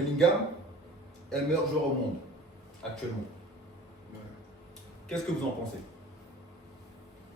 Bellingham est le meilleur joueur au monde, actuellement. Qu'est-ce que vous en pensez?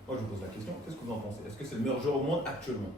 Moi, je vous pose la question. Qu'est-ce que vous en pensez? Est-ce que c'est le meilleur joueur au monde actuellement?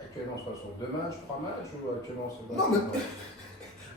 Actuellement, soit sur 2 matchs, 3 matchs ou actuellement sur 2 Non, mais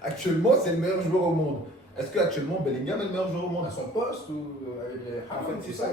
actuellement, c'est le meilleur joueur au monde. Est-ce que actuellement Bellingham est le meilleur joueur au monde? À son poste ou avec les. En fait, c'est ça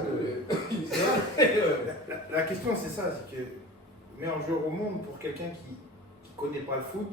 la question, c'est ça, c'est que le meilleur joueur au monde, pour quelqu'un qui ne connaît pas le foot,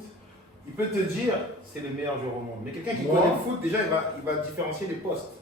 il peut te dire c'est le meilleur joueur au monde. Mais quelqu'un qui connaît le foot, déjà, il va différencier les postes.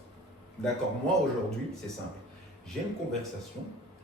D'accord, moi aujourd'hui, c'est simple. J'ai une conversation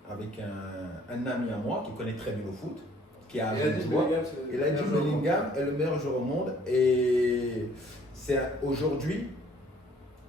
avec un ami à moi qui connaît très bien le foot, qui a Il a dit Bellingham, Il a dit Bellingham est le meilleur joueur au monde et c'est aujourd'hui,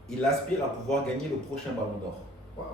il aspire à pouvoir gagner le prochain Ballon d'Or. Waouh.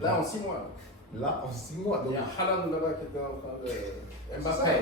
Là, en 6 mois. Là, en 6 mois. Il y a Haaland là-bas qui était en train de. Mbappé.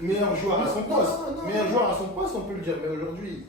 Meilleur joueur à son Non, poste. non, non, Meilleur non. joueur à son poste, on peut le dire. Mais aujourd'hui,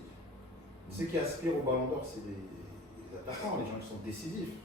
ceux qui aspirent au Ballon d'Or, c'est les attaquants, les gens qui sont décisifs.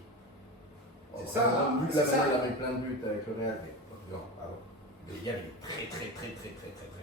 C'est ça. Lui, C'est ça. il a mis plein de buts avec le Real. Mais non, alors. Bellingham, il est très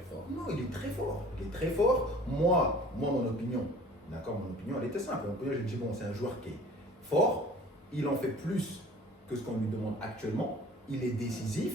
fort. Non, il est très fort. Il est très fort. Moi, mon opinion, d'accord, mon opinion, elle était simple. Mon opinion, j'ai dit, bon, c'est un joueur qui est fort. Il en fait plus que ce qu'on lui demande actuellement. Il est décisif.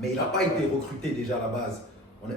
Mais il n'a pas été recruté déjà à la base.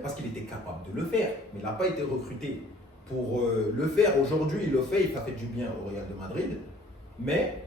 Parce qu'il était capable de le faire. Mais il n'a pas été recruté pour le faire. Aujourd'hui, il le fait. Il a fait du bien au Real de Madrid. Mais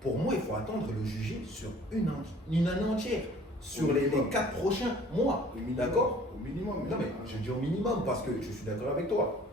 pour moi, il faut attendre le juger sur une année entière. Sur les 4 prochains mois. D'accord? Au minimum. Non, mais je dis au minimum parce que je suis d'accord avec toi.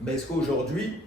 Mais est-ce qu'aujourd'hui,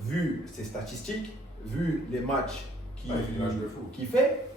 vu ses statistiques, vu les matchs qu'il fait,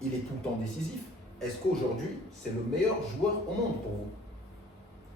il est tout le temps décisif. Est-ce qu'aujourd'hui, c'est le meilleur joueur au monde pour vous?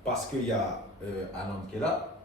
Parce qu'il y a Haaland qui est là,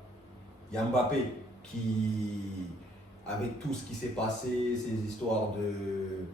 il y a Mbappé qui, avec tout ce qui s'est passé, ces histoires de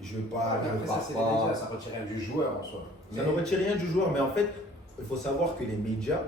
je veux pas, je Après, ça, pars c'est les pas. médias, ça retire rien du joueur en soi. Ça ne retire rien du joueur, mais en fait, il faut savoir que les médias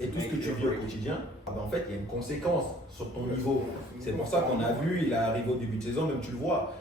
et tout ce que tu vis au quotidien, en fait, il y a une conséquence sur ton niveau. C'est pour ça qu'on a vu, il est arrivé au début de saison, même tu le vois,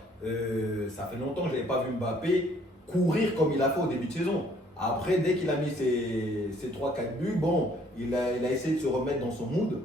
ça fait longtemps que je n'avais pas vu Mbappé courir comme il a fait au début de saison. Après, dès qu'il a mis ses 3-4 buts, bon, il a essayé de se remettre dans son mood,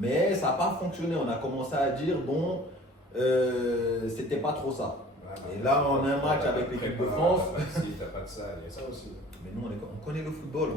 mais ça n'a pas fonctionné. On a commencé à dire, bon, c'était pas trop ça. Et là, on a un match avec l'équipe de France. Si t'as pas de ça, il y a ça aussi. Mais nous, on connaît le football,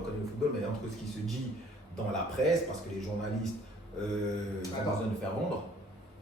mais entre ce qui se dit dans la presse, parce que les journalistes ont besoin de faire vendre.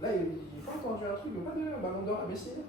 Là, il n'a pas entendu un truc, il veut pas donner un ballon d'or à Messi là.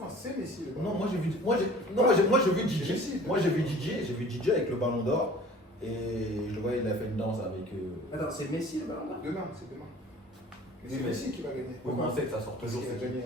Non, c'est Messi. Non, moi j'ai vu Didier. Moi j'ai vu Didier avec le ballon d'or et je le voyais, il a fait une danse avec. Attends, c'est Messi le ballon d'or? Demain, c'est demain. Mais Oui, c'est mais- Messi qui va gagner. Oui, mais on sait que ça sort Parce toujours. qu'il a gagné.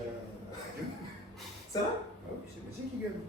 C'est vrai? Ah oui, c'est Messi qui gagne.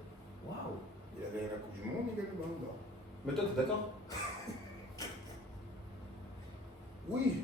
Waouh. Il a gagné la Coupe du Monde, il gagne le Ballon d'Or. Mais toi, t'es d'accord? Oui.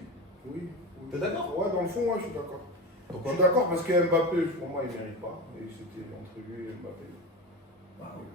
T'es d'accord? Ouais, dans le fond, ouais, je suis d'accord. Je Pourquoi? suis d'accord parce que Mbappé, pour moi, il ne mérite pas. Et c'était entre lui et Mbappé.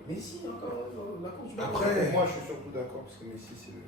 Messi encore la course. Après- Moi, je suis surtout d'accord parce que Messi, c'est le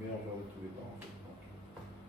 meilleur joueur de tous les temps. En fait.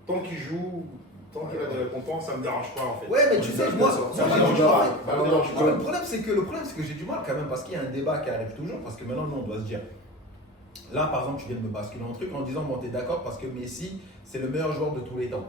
Tant qu'il joue, tant qu'il a des récompenses, ça ne me dérange pas en fait. Ouais, mais tu sais, moi, Ça j'ai Ballon du d'Or, mal. Ballon d'Or, Non, le problème, c'est que j'ai du mal quand même parce qu'il y a un débat qui arrive toujours. Parce que maintenant, nous, on doit se dire. Là, par exemple, tu viens de me basculer un truc en disant, bon, t'es d'accord parce que Messi, c'est le meilleur joueur de tous les temps.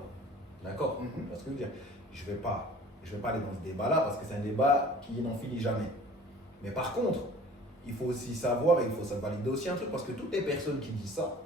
D'accord? Mhm. Tu vois ce que je veux dire? Je vais pas aller dans ce débat-là parce que c'est un débat qui n'en finit jamais. Mais par contre, il faut aussi savoir et il faut ça valider aussi un truc parce que toutes les personnes qui disent ça,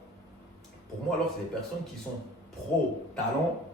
pour moi, alors, c'est des personnes qui sont pro-talent,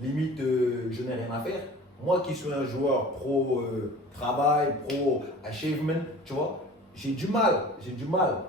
limite, je n'ai rien à faire. Moi qui suis un joueur pro-travail, pro-achievement, tu vois, j'ai du mal,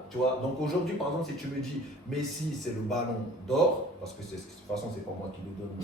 tu vois. Donc aujourd'hui, par exemple, si tu me dis Messi, c'est le ballon d'or, parce que de toute façon, c'est pas moi qui le donne,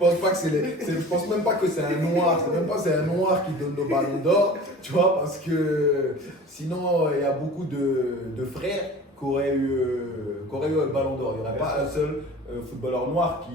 je pense même pas que c'est un noir, c'est un noir qui donne le ballon d'or, tu vois, parce que sinon, il y a beaucoup de frères qui auraient eu le ballon d'or. Il n'y aurait pas un seul footballeur noir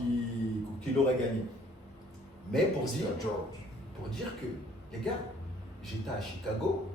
qui l'aurait gagné. Mais pour dire que, les gars, j'étais à Chicago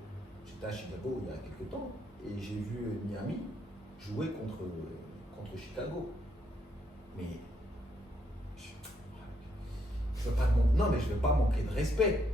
il y a quelques temps et j'ai vu Miami jouer contre Chicago. Mais je veux pas manquer de respect.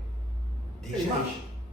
Déjà,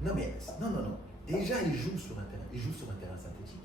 Non, mais non. Déjà, il joue sur un terrain. Il joue sur un terrain synthétique.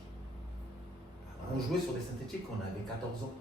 On jouait sur des synthétiques quand on avait 14 ans.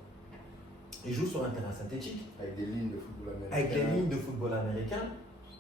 Il joue sur un terrain synthétique. Avec des lignes de football américain. Avec les lignes de football américain.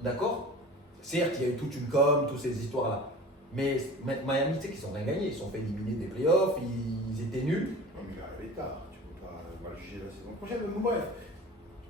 D'accord? Certes, il y a eu toute une com, toutes ces histoires-là. Mais Miami, tu sais qu'ils n'ont rien gagné. Ils se sont fait éliminer des playoffs. Ils étaient nuls. Non, mais il est arrivé tard. Tu ne peux pas mal juger la saison prochaine. Mais bref,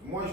moi,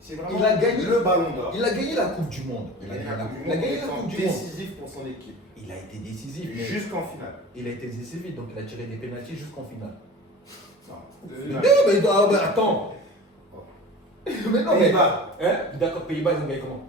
c'est vraiment Il a gagné le ballon d'or. Il a gagné la Coupe du Monde. Il a gagné la Coupe du Monde. Décisif pour son équipe. Il a été décisif. mais Jusqu'en finale. Il a été décisif, donc il a tiré des pénaltys jusqu'en finale. Non. Mais attends. Mais non, mais. Pays-Bas. Hein? D'accord, Pays-Bas, ils ont gagné comment?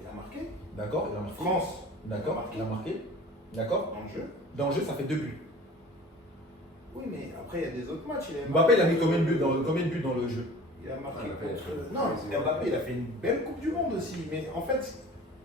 Il a marqué. D'accord, il a marqué. France. D'accord, il a marqué. D'accord. Dans le jeu. Dans le jeu, ça fait 2 buts. Oui, mais après, il y a des autres matchs. Mbappé, il a mis combien de buts dans le jeu? Il a marqué Ah, contre. Mbappé, Non, Mbappé, il a fait une belle Coupe du Monde aussi. Mais en fait,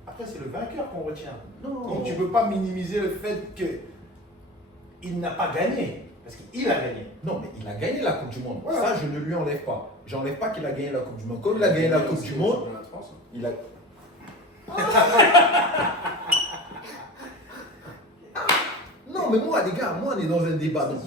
après, c'est le vainqueur qu'on retient. Non. Donc, tu ne peux pas minimiser le fait qu'il n'a pas gagné. Parce qu'il a gagné. Non, mais il a gagné la Coupe du Monde. Voilà. Ça, je ne lui enlève pas. J'enlève pas qu'il a gagné la Coupe du Monde. Comme il a gagné la Coupe du Monde, il a. Non, mais moi, les gars, moi, on est dans un débat. Donc,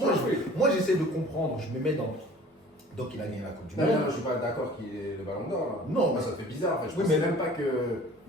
moi, j'essaie de comprendre. Je me mets dans. Donc, il a gagné la Coupe du Non, Monde. non, je suis pas d'accord qu'il ait le ballon d'or. Non, moi mais- ça fait bizarre. En fait. Je Oui, pensais mais- même pas que.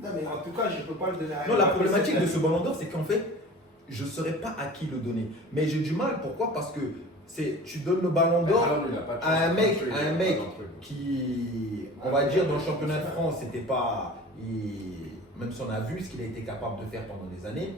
Non, mais en tout cas, je ne peux pas le donner à Non, la Mbappé, problématique c'est de ce ballon d'or, c'est qu'en fait, je ne saurais pas à qui le donner. Mais j'ai du mal. Pourquoi? Parce que tu donnes le ballon d'or Alors, lui, il a pas de à un chance. mec, Il a à un pas mec d'entre eux. qui, on va dire, dans le championnat de France, c'était pas. Même si on a vu ce qu'il a été capable de faire pendant des années,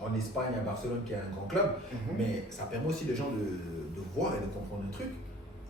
en Espagne, à Barcelone, qui est un grand club, Mhm. mais ça permet aussi aux gens de voir et de comprendre un truc.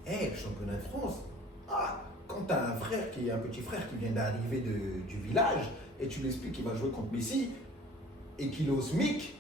Le championnat de France, quand tu as un frère qui est un petit frère qui vient d'arriver du village et tu lui expliques qu'il va jouer contre Messi et qu'il est au SMIC,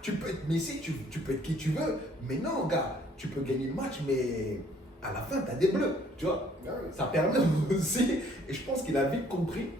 tu peux être Messi, tu peux être qui tu veux, mais non, gars, tu peux gagner le match, mais à la fin, tu as des bleus, tu vois. Ah oui. Ça permet aussi, et je pense qu'il a vite compris,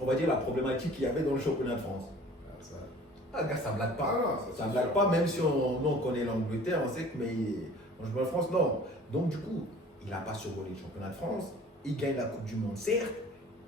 on va dire, la problématique qu'il y avait dans le championnat de France. Ah, ça- Gars, ça blague pas. Ah non, Ça c'est blague sûr. pas, même si on connaît l'Angleterre, on sait que mais on joue en France, non. Donc du coup, il n'a pas survolé le championnat de France, il gagne la Coupe du Monde, certes,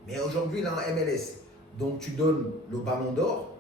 mais aujourd'hui il est en MLS. Donc tu donnes le ballon d'or.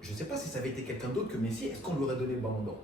Je ne sais pas si ça avait été quelqu'un d'autre que Messi, est-ce qu'on lui aurait donné le ballon d'or?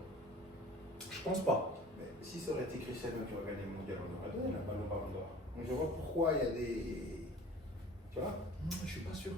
Je pense pas. Mais si ça aurait été Cristiano qui aurait gagné le mondial, on aurait donné le ballon d'or. Donc je vois pourquoi il y a des. Tu vois? Non, je suis pas sûr.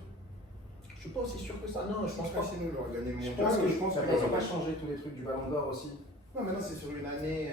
Je suis pas aussi sûr que ça. Non, je pense pas. Cristiano il aurait gagné le Je mondial. pense que- je pense Ça que. n'a pas changé tous les trucs du ballon d'or aussi. Non, maintenant c'est sur une année.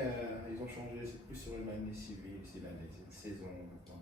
Ils ont changé, c'est plus sur une année civile, c'est une saison maintenant.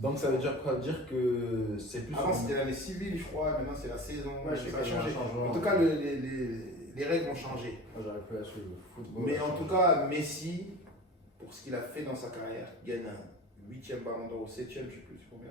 Donc ça veut dire quoi? Dire que c'est plus. Avant c'était l'année civile, je crois, maintenant c'est la saison. Ouais, je sais ça a qu'il y a un changé. changement. En tout cas, les règles ont changé. Moi, j'aurais pu à suivre le football. Mais en tout cas, Messi, pour ce qu'il a fait dans sa carrière, gagne un 8e ballon d'or ou 7e, je ne sais plus combien.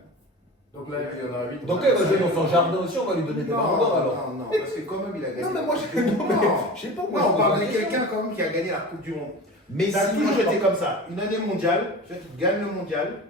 Donc là, il y en a 8. Donc là, il va jouer dans son jardin aussi, on va lui donner des ballons d'or alors. non, parce que quand même il a gagné. Non, mais moi, je sais pas. Non, on parle de quelqu'un quand même qui a gagné la Coupe du Monde. Mais Ça a si, toujours moi, je été comme ça. Une année mondiale, il gagne le mondial,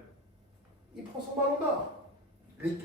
il prend son ballon d'or.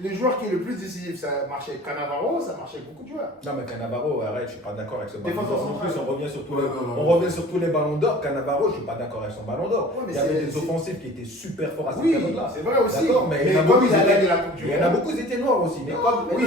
Les joueurs qui est le plus décisif, ça marchait avec Cannavaro, ça marchait avec beaucoup de joueurs. Non mais Cannavaro, arrête, je suis pas d'accord avec ce ballon Défenseur d'or. En plus, central. on revient sur tous Ouais, les, non, non, on non. revient sur tous les ballons d'or. Cannavaro, je suis pas d'accord avec son ballon d'or. Ouais, mais Il y avait c'est- des c'est- offensifs qui étaient super forts à cette Oui, période-là. c'est vrai aussi. D'accord, mais il y en a comme beaucoup il a qui gagné étaient- la Coupe du Il y Monde. en a beaucoup qui étaient noirs aussi. Mais Oui.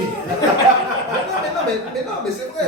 mais c'est vrai.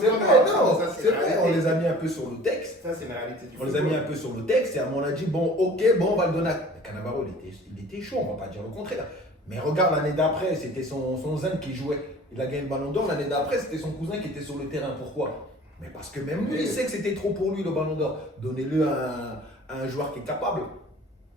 C'est vrai, non, c'est vrai. On les a mis un peu sur le texte. Ça, c'est la réalité du On les a mis un peu sur le texte et on a dit bon, ok, bon, on va le donner à Cannavaro. Il était chaud, on va pas dire le contraire. Mais regarde, l'année d'après, c'était son zen qui jouait. Il a gagné le ballon d'or. L'année d'après, c'était son cousin qui était sur le terrain. Pourquoi? Mais parce que même lui, il sait que c'était trop pour lui le ballon d'or. Donnez-le à un joueur qui est capable.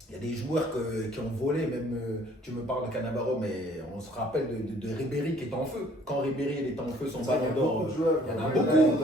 Il y a des joueurs qui ont volé, même tu me parles de Cannavaro, mais on se rappelle de Ribéry qui est en feu. Quand Ribéry il est en feu, son ballon d'or. Il y en a beaucoup.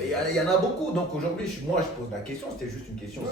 Et il y en a beaucoup. Donc aujourd'hui, moi je pose la question, c'était juste une question.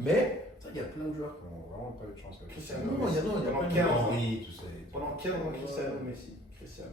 Mais Il y a plein de joueurs qui n'ont vraiment pas eu de chance. Cristiano, non, il y a Pendant plein de 15 ans. Henry, tout ça. Pendant 15 ans, Cristiano Messi. Cristiano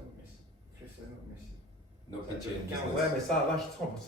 Messi. Donc, Ça tu as une fait 15 business. ouais, mais ça,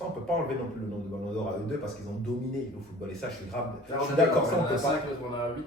on peut pas enlever non plus le nom de ballon d'or à eux deux parce qu'ils ont dominé le football. Et ça, je suis grave. Là, Je suis d'accord, ça, on peut pas. 5, on a 8.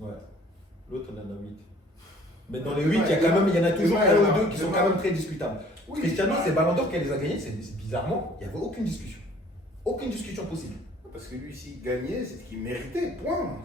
Ouais. L'autre, on en a 8. Mais dans les 8, il y en a toujours un ou deux qui sont quand même très discutables. Oui, Cristiano, c'est Ballon d'Or qu'elle les a gagnés, c'est bizarrement, il n'y avait aucune discussion. Aucune discussion possible. Parce que lui, s'il gagnait, c'est ce qu'il méritait, point.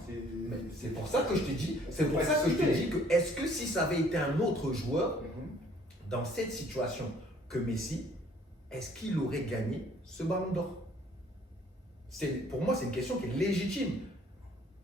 C'est pour ça que je te dis, que est-ce que si ça avait été un autre joueur, Mhm. dans cette situation que Messi, est-ce qu'il aurait gagné ce ballon d'or? Pour moi, c'est une question qui est légitime.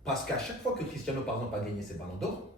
Parce qu'à chaque fois que Cristiano, par exemple, a gagné ses ballons d'or,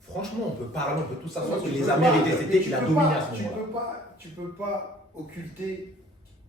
franchement, on peut parler, on peut tout s'asseoir que les Américains, c'était qu'il a dominé à ce moment-là. Tu peux pas occulter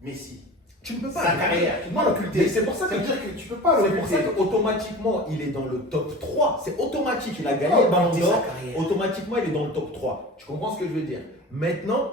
Messi. Tu ne peux pas. Sa carrière. Tu peux pas l'occulter. Mais c'est pour ça que tu peux pas c'est pour ça l'occulter. qu'automatiquement, il est dans le top 3. C'est automatique. Il a gagné le ballon d'or. Automatiquement, il est dans le top 3. Tu comprends ce que je veux dire? Maintenant,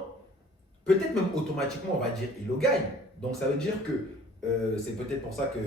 peut-être même automatiquement, on va dire, il le gagne. Donc, ça veut dire que c'est peut-être pour ça que.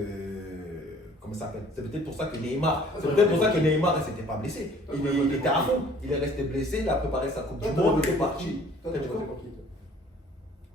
Comment ça s'appelle? C'est peut-être pour ça que Neymar. C'est peut-être pour ça que Neymar ne s'était pas blessé. Il était à fond. Il est resté blessé. Il a préparé sa Coupe du Monde. Il est parti. Toi, tu votais pour qui?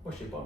Moi, je sais pas.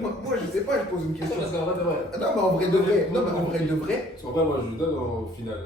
Moi, je sais pas. Je pose une question. Parce qu'en vrai, de vrai. Non, mais en vrai de vrai. Non, mais en vrai de vrai. Parce qu'en vrai, moi, je lui donne au final.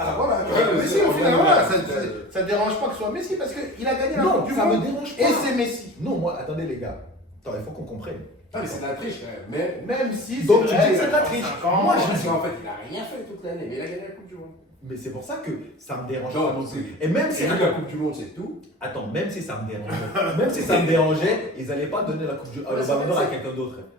Ah voilà, Ouais, Messi mais au final, c'est- voilà, c'est- ça dérange pas que ce soit Messi parce qu'il a gagné la Non, Coupe du ça me Monde. dérange pas. Et c'est Messi. Non, moi, attendez les gars. Attends, il faut qu'on comprenne. Ah, mais c'est de la triche, quand même. Mais Même si Donc, tu vrai, dis que c'est il de la a triche. 35 ans. Moi, parce qu'en fait, il a rien fait toute l'année, mais il a gagné la Coupe du Monde. Mais c'est pour ça que ça me dérange Non, pas non c'est- plus. Et même si, C'est lui la Coupe du Monde, c'est tout. attends, même si ça me dérangeait, même si ça me dérangeait, ils n'allaient pas donner la coupe du Ouais, le c'est ballon d'or vrai, à quelqu'un d'autre.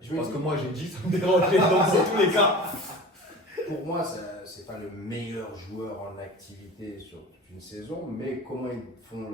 Je me Parce dis- que moi j'ai dit ça me dérangeait. Donc dans tous les cas. Pour moi, c'est pas le meilleur joueur en activité sur toute une saison, mais comment ils font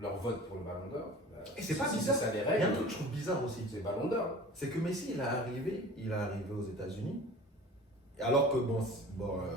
leur vote pour le Ballon d'Or? Et c'est pas Si bizarre. ça les Il y a un règles, truc que je trouve bizarre aussi. c'est Ballon d'Or. C'est que Messi il est arrivé aux États-Unis. Alors que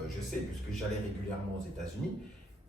je sais puisque j'allais régulièrement aux États-Unis.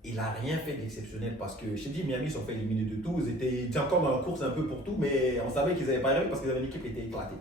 Il n'a rien fait d'exceptionnel parce que, je t'ai dit, Miami se sont fait éliminer de tout. Ils étaient encore dans la course un peu pour tout, mais on savait qu'ils n'avaient pas arrivé parce qu'ils avaient une équipe qui était éclatée.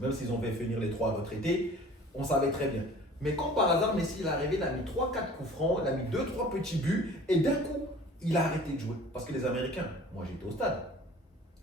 Même s'ils ont fait finir les 3 retraités, on savait très bien. Mais quand par hasard, Messi il est arrivé, il a mis 3-4 coups francs, il a mis 2-3 petits buts, et d'un coup, il a arrêté de jouer. Parce que les Américains, moi j'étais au stade,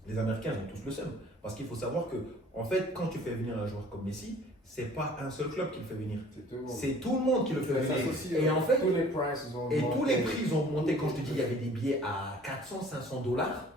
les Américains ils ont tous le seum. Parce qu'il faut savoir que, en fait, quand tu fais venir un joueur comme Messi, c'est pas un seul club qui le fait venir. C'est tout le monde. C'est tout le monde qui le fait Ça venir. aussi, Et en fait, tous les prices ont et augmenté. tous les prix ils ont augmenté. Quand je te dis, il y avait des billets à 400-500 dollars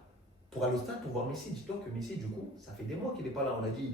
pour aller au stade pour voir Messi. Dis-toi que Messi, du coup, ça fait des mois qu'il n'est pas là. On a dit,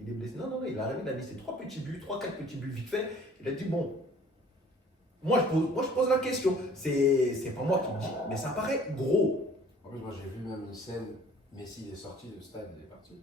il est blessé. Non, il est arrivé, il a mis ses 3 petits buts, 3-4 petits buts vite fait. Il a dit, bon, moi je pose la question. C'est pas moi qui le dis, mais ça paraît gros. En plus, moi, j'ai vu même une scène. Messi il est sorti du stade, il est parti.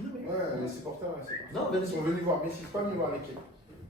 Non, mais- Ouais, les supporters, ouais, c'est Non, pas. mais- Ils sont venus voir Messi, c'est pas venu voir l'équipe.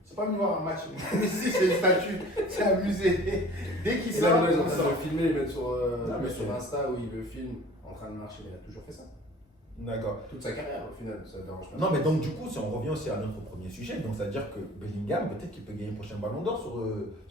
C'est pas venu voir un match. Messi, c'est le statut, c'est amusé. Dès qu'il Et là, sort, ils sont en on train de sort. le filmer, ils mettent sur, Non, mais sur c'est- Insta où il le filme en train de marcher. Mais il a toujours fait ça. D'accord. Toute sa carrière, au final, ça dérange pas. Non, mais donc, du coup, si on revient aussi à notre premier sujet, donc ça veut dire que Bellingham, peut-être qu'il peut gagner le prochain ballon d'or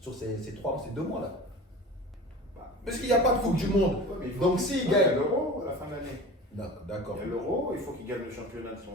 sur ces 2 mois-là. Parce qu'il n'y a pas de Coupe du Monde. Ouais, mais il faut- Donc, s'il il y a gagne. l'Euro à la fin de l'année. D'accord. Il y a l'Euro, il faut qu'il gagne le championnat de son.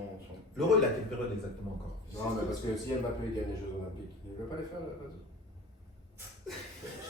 L'Euro, il a quelle période exactement encore? Non, mais parce que si Mbappé gagne les Jeux Olympiques, il ne veut pas les faire, là, je sais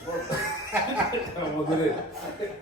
pas. À un moment donné.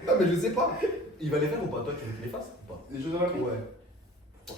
Non, mais je sais pas. Il va les faire ou pas? Toi, tu veux qu'il les fasse ou pas? Les Jeux Olympiques. Ouais.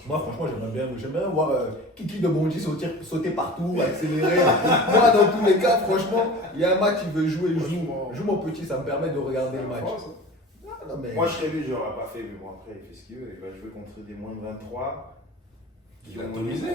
Moi, franchement, j'aimerais bien voir Kiki de Bondy sauter partout, accélérer. Moi, dans tous les cas, franchement, il y a un match qui veut jouer, joue mon petit, ça me permet de regarder le match. Ah, non, mais... Moi, je serais lui, je l'aurais pas fait, mais bon, après, il fait ce qu'il veut. Il va jouer contre des moins de 23. Il va atomiser.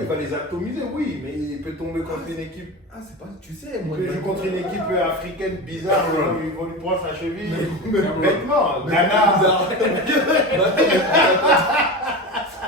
Il va les atomiser, oui, mais il peut tomber contre une équipe. Ah, c'est pas. Tu sais, moi. Il peut jouer contre une équipe africaine bizarre, ils vont lui prendre sa cheville. Mais- Bêtement, Mais Ghana. bizarre.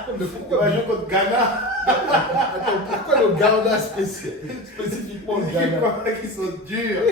Mais Il pourquoi, va jouer contre Ghana. attends, pourquoi le Ghana spécifiquement le Ghana? L'équipe qui sont durs.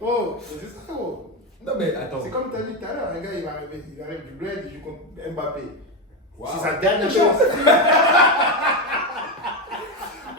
Oh, c'est ça, oh. Non, mais attends. C'est comme tu as dit tout à l'heure, un gars, il arrive du bled, il joue contre Mbappé. Wow. C'est sa dernière chance.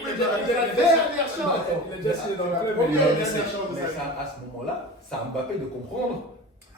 Il a déjà Dernière chance. Il a déjà signé dans la première première. dernière chance de Mais sa ça, à ce moment-là, c'est à Mbappé de comprendre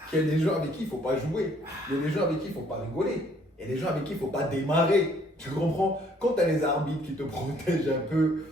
qu'il y a des gens avec qui il ne faut pas jouer. Il y a des gens avec qui il ne faut pas rigoler. Il y a des gens avec qui il ne faut pas démarrer. Tu comprends? Quand tu as les arbitres qui te protègent un peu.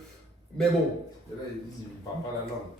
Mais bon. Et là, ils disent, il parle pas la langue.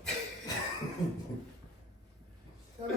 Ah non,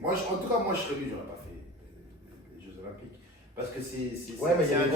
Moi, en tout cas, moi, je serais lui, j'aurais pas fait les Jeux Olympiques. Parce que c'est. Ouais, mais il y a les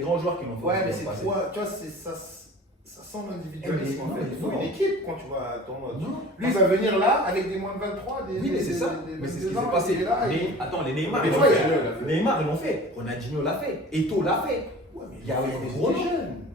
grands joueurs qui l'ont fait. Ouais, mais qui c'est l'ont passé. toi, tu vois, ça sent l'individualisme Eh, mais en non, fait. mais Il faut non. une équipe quand tu vas à ton. Non. Lui, il va venir là avec des moins de 23, des. Oui, mais c'est ça. Mais c'est ce qui s'est passé. Il est là, Attends, les Neymar, Mais ils tu l'ont vois, fait. Les Neymar, ils l'ont fait. Ronaldinho l'a fait. Eto'o l'a fait. Ouais, mais Il y a des gros noms.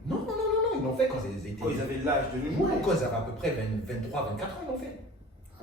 Non, ils l'ont fait quand ils étaient. Quand ils avaient l'âge de le Ouais, jouer. quand ils avaient à peu près 23, 24 ans, ils l'ont fait.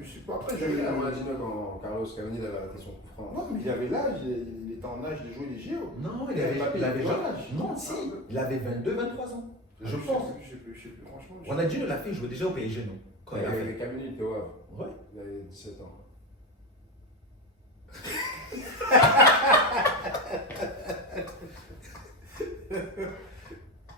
Je sais pas. Après, Ronaldinho, quand Carlos Cavani avait arrêté son coup franc. Non, mais il avait l'âge, il était en âge de jouer les JO. Non, il avait genre. l'âge. Non, si. Il avait 22, 23 ans. Je pense. Je sais plus, franchement. Ronaldinho l'a fait, il jouait déjà au PSG, non? Quand il a fait. Cavani était au Havre. Ouais. Il avait 17 ans.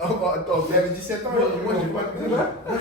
Oh, bah, attends, il avait 17 ans. Moi,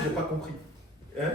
j'ai pas compris. Hein?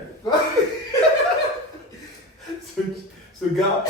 ce gars,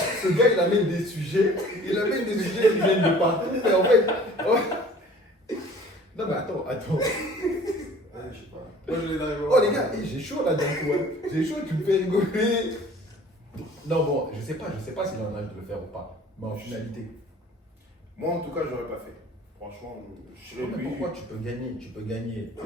il amène des sujets. Il amène des sujets qui viennent de partout. Et en fait. Non, mais attends. Je sais pas. Moi, je l'ai dans les Oh, les gars, j'ai chaud là d'un coup. Hein. J'ai chaud, tu me fais rigoler. Non, bon, je sais pas s'il en a âge de le faire ou pas. Mais en finalité. Moi, en tout cas, j'aurais pas fait. Franchement, je serais Mais pourquoi tu peux gagner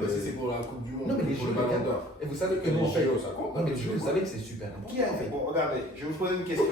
C'est pour la Coupe du Monde. Non, mais les pour jeux, le Ballon d'Or. Et vous savez que nous, on fait. ça compte. Non, mais les jeux, vous savez que c'est super important. Qui a fait? Bon, regardez, je vais vous poser une question.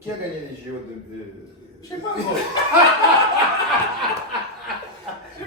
Qui a gagné les JO Je sais pas.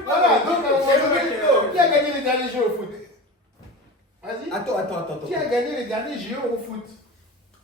Voilà, donc, qui a gagné les derniers JO au foot? Vas-y. Attends. Qui a gagné les derniers JO au foot?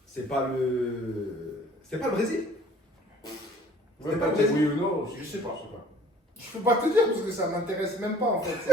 C'est pas le Brésil? Vous n'avez pas dit oui ou non? Je sais pas. Je peux pas te dire parce que ça m'intéresse même pas en fait.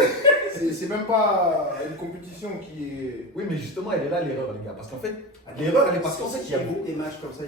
C'est même pas une compétition qui est. Oui, mais justement, elle est là l'erreur, les gars. Parce qu'en fait, l'erreur, elle est parce qu'en fait, il y a beaucoup. des matchs comme ça.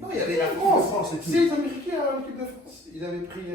Non, il y avait la France. C'est les Américains à l'équipe de France. Ils avaient pris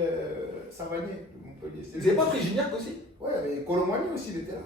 Savanier de Montpellier. Vous n'avez pas pris Gignac aussi? Ouais, il y avait Colomani aussi, il était là.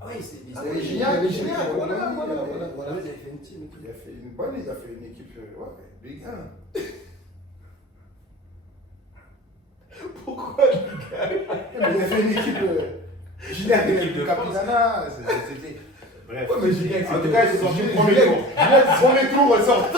Ah oui, c'est Il y avait Gignac, voilà. Il avait fait une team. Il a fait une équipe. Ouais, Big 1. Pourquoi, les gars? Il a fait une équipe. Gignac était le Capitana. C'était. Bref. Ouais, mais Gignac, en tout cas, ils sont sortis le premier tour. Premier tour, ils sortent.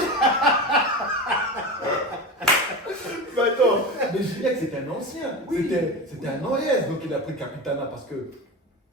Mais attends, mais Gignac, c'était un ancien. Oui. C'était un OS, donc il a pris Capitana parce que.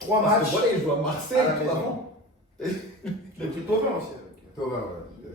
3 parce matchs. que voilà, il joue à Marseille à la tout maison. avant. Il a pris Thauvin aussi. Thauvin, ouais.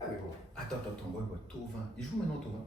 Ah, mais bon. Attends, ouais, Thauvin. Il joue maintenant, Thauvin?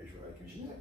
Il joue avec Gignac.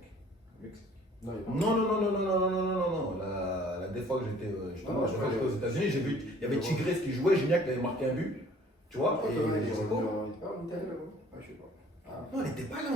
Non, Non. La des fois que j'étais aux États-Unis, j'ai vu, il y avait Tigres qui jouait, Gignac avait marqué un but. Tu vois? Et Et il je sais est pas. en Italie là-bas. Ah, je sais pas. Non, elle n'était pas là.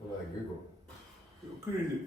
Ouais, avec Hugo. Aucune idée.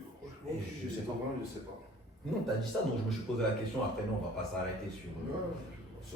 Je sais pas. Je sais pas. Non, t'as dit ça, donc je me suis posé la question. Après, non, on va pas s'arrêter sur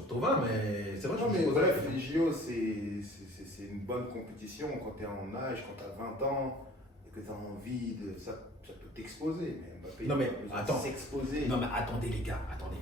Thauvin, mais c'est vrai que je Non, me suis mais posé la bref, question. les JO, c'est une bonne compétition quand tu es en âge, quand tu as 20 ans et que tu as envie de. Ça peut t'exposer. Mais Mbappé, Non, mais il a besoin de attends. s'exposer. Non, mais attendez, les gars, attendez.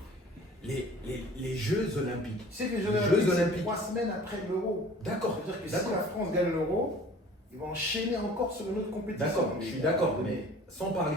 Les Jeux Olympiques. Tu sais que les Jeux Jeux Olympiques. Olympiques, 3 semaines après l'Euro. D'accord, C'est-à-dire que si la France gagne l'Euro, ils vont enchaîner encore sur une autre compétition. D'accord, je suis d'accord, mais sans parler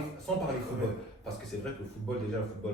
football. Parce que c'est vrai que le football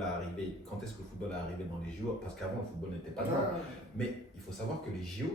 est arrivé. Quand est-ce que le football est arrivé dans les JO? Parce qu'avant, le football n'était pas là. Mais il faut savoir que les JO,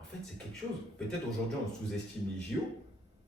en fait, c'est quelque chose. Peut-être aujourd'hui, on sous-estime les JO,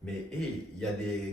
mais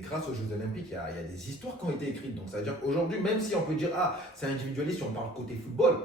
grâce aux Jeux Olympiques, il y a des histoires qui ont été écrites. Donc, ça veut dire qu'aujourd'hui, même si on peut dire, ah, c'est individualiste si on parle côté football,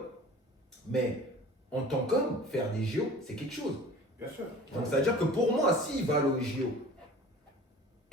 mais en tant qu'homme, faire des JO, c'est quelque chose. Bien sûr. Donc, ça veut dire que pour moi, s'il va aller aux JO,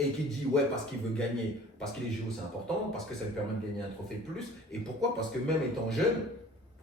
et qui dit ouais parce qu'il veut gagner, parce que les JO c'est important, parce que ça lui permet de gagner un trophée de plus, et pourquoi? Parce que même étant jeune,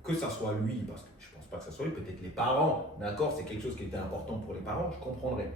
que ça soit lui, parce que je pense pas que ça soit lui, peut-être les parents, d'accord, c'est quelque chose qui était important pour les parents, je comprendrais.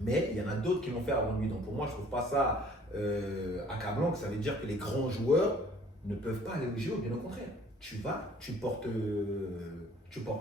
Mais il y en a d'autres qui l'ont fait avant lui, donc pour moi je trouve pas ça accablant, que ça veut dire que les grands joueurs ne peuvent pas aller aux JO, bien au contraire. Tu vas, tu portes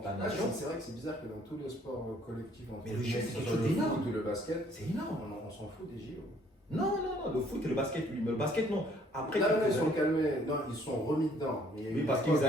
la nation. C'est vrai que c'est bizarre que dans tous les sports collectifs, Mais le jeu, c'est quelque soit chose le d'énorme. foot ou le basket, C'est énorme. on s'en fout des JO. Non, le foot et le basket, oui, mais le basket non. Après, Là, quelques ils sont années- calmés. Non, ils sont remis dedans. Mais il y a eu Oui, parce une qu'il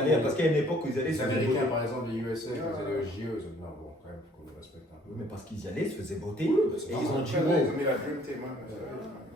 y a une époque où ils allaient les se Américains, botter. par exemple, les USA, quand ils allaient aux JO, ils ont dit non, bon, quand même, qu'on le respecte un peu. Mais parce qu'ils y allaient, ils se faisaient botter. c'est Et normal. ils ont dit, Ils wow. ont mis la Dream Team.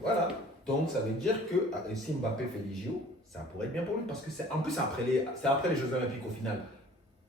Voilà. Donc ça veut dire que si Mbappé fait les JO, ça pourrait être bien pour lui. Parce que c'est en plus c'est après les Jeux Olympiques au final.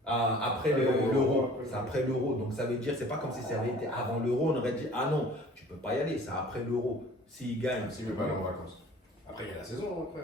Après l'Euro. C'est après l'Euro. Donc ça veut dire, c'est pas comme si ça avait été avant l'Euro, on aurait dit ah non, tu peux pas y aller, c'est après l'Euro. S'il gagne. S'il veut pas aller en vacances. Après, il y a la saison, après.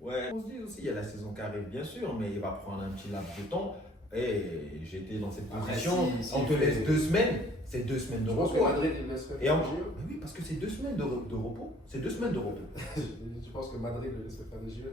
Ouais. On se dit aussi, il y a la saison qui arrive, bien sûr, mais il va prendre un petit laps de temps. Et j'étais dans cette Après, position. si On te il fait- laisse 2 semaines. C'est 2 semaines de Je pense repos. que Madrid, il laisserait Et faire en... des JO. Mais oui, parce que c'est 2 semaines de repos. C'est 2 semaines de repos. Tu penses que Madrid le laisserait faire des JO?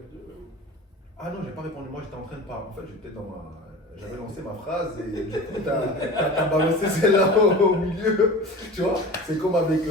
Ah non, j'ai pas répondu. Moi, j'étais en train de parler. En fait, j'étais dans ma. J'avais lancé ma phrase et du coup, t'as balancé celle-là au milieu. Tu vois, c'est comme avec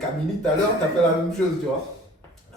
Kamini tout à l'heure, t'as fait la même chose, tu vois.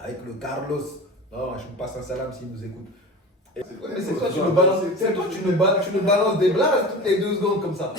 Avec le Carlos. Oh, je vous passe un salam s'il nous écoute. Mais c'est toi, tu nous balances, tu nous balances des blagues toutes les 2 secondes comme ça.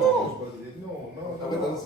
Non,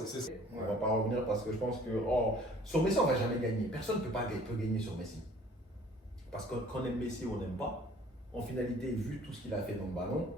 c'est On va pas revenir parce que je pense que sur Messi, on va jamais gagner. Personne ne peut gagner sur Messi. Parce que quand on aime Messi ou on n'aime pas, en finalité, vu tout ce qu'il a fait dans le ballon,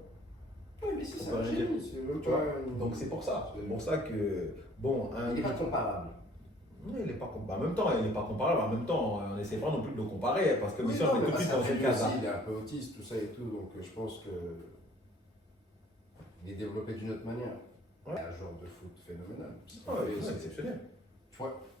oui, mais c'est un génie. Donc c'est pour ça. C'est pour ça que, bon, il n'est pas comparable. Non, il n'est pas comparable. En même temps, il n'est pas comparable. En même temps, on n'essaie pas non plus de le comparer parce que Messi, on est tout de suite dans une case. Il est un peu autiste, tout ça et tout, donc je pense que il est développé d'une autre manière. Ouais. Un joueur de foot phénoménal. C'est exceptionnel.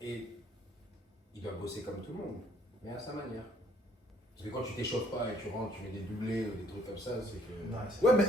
Et il doit bosser comme tout le monde, mais à sa manière. Parce que quand tu t'échauffes pas et tu rentres, tu mets des doublés ou des trucs comme ça, c'est que. Ouais, mais.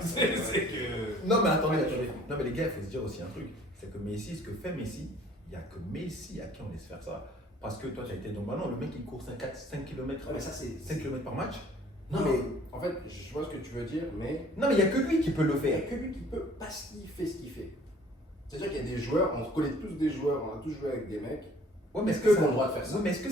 C'est que. Non, mais attendez. Non, mais les gars, il faut se dire aussi un truc. C'est que Messi, ce que fait Messi, il n'y a que Messi à qui on laisse faire ça. Parce que toi, tu as été dans le ballon, le mec il court 5 km, mais ça, c'est 5 km par match. Non, mais en fait, je vois ce que tu veux dire, mais. Non, mais il n'y a que lui qui peut le faire. Il n'y a que lui qui peut, parce qu'il fait ce qu'il fait. C'est-à-dire qu'il y a des joueurs, on connaît tous des joueurs, on a tous joué avec des mecs. Ouais, mais est-ce que ça a le droit de faire ça? Oui, mais est-ce que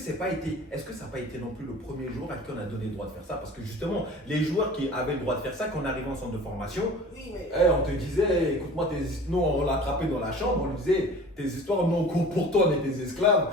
ça n'a pas été non plus le premier joueur à qui on a donné le droit de faire ça? Parce que justement, les joueurs qui avaient le droit de faire ça, quand on arrivait en centre de formation, oui, mais... on te disait, écoute-moi, nous on l'a attrapé dans la chambre, on lui disait, tes histoires, non, pour toi, on est des esclaves,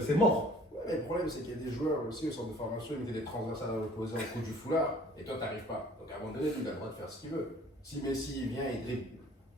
c'est mort. Ouais, mais le problème, c'est qu'il y a des joueurs aussi au centre de formation, ils mettaient des transversales à l'opposé en coup du foulard, et toi, tu n'arrives pas. Donc à un moment donné, il a le droit de faire ce qu'il veut. Si Messi vient, il dribble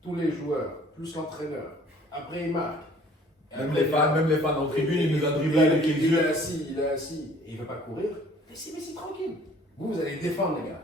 tous les joueurs, plus l'entraîneur, après il marque. Même les fans en tribune, il nous a dribblé avec les yeux. Il est assis et il ne veut pas courir. Laissez Messi tranquille. Vous allez défendre, les gars.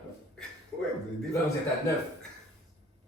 Ouais, vous allez défendre. Là, vous êtes à 9.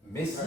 Messi,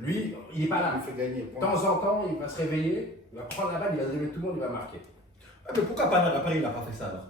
lui, il n'est pas là. Il fait gagner. De temps en temps, il va se réveiller, il va prendre la balle, il va dribbler tout le monde, il va marquer. Ouais, mais pourquoi Paris, il n'a pas fait ça alors?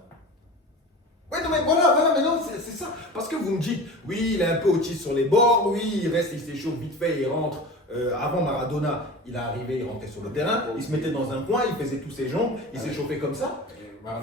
Ouais, non, mais voilà, mais non, c'est ça. Parce que vous me dites, oui, il est un peu autiste sur les bords, oui, il reste, il s'échauffe vite fait, il rentre. Avant Maradona, il est arrivé, il rentrait sur le terrain, il se mettait dans un coin, il faisait tous ses jambes, il s'échauffait comme ça.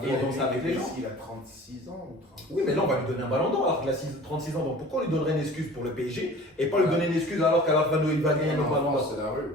Et il dansait avec les gens. Il a 36 ans ou 30 ans. Oui, mais là, on va lui donner un ballon d'or alors qu'il a 36 ans. Donc pourquoi on lui donnerait une excuse pour le PSG et pas lui donner une excuse alors qu'à la fin il va gagner le ballon d'or? C'est la rue.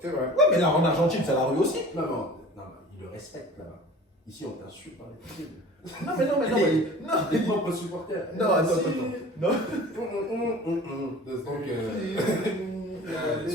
C'est vrai. Ouais, mais là, en Argentine, c'est la rue aussi. Non, il le respecte là-bas. Ici, on t'insulte dans les tribunes. Non, Les propres supporters. Non, attends. Non.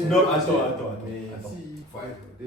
Non, attends. Mais si,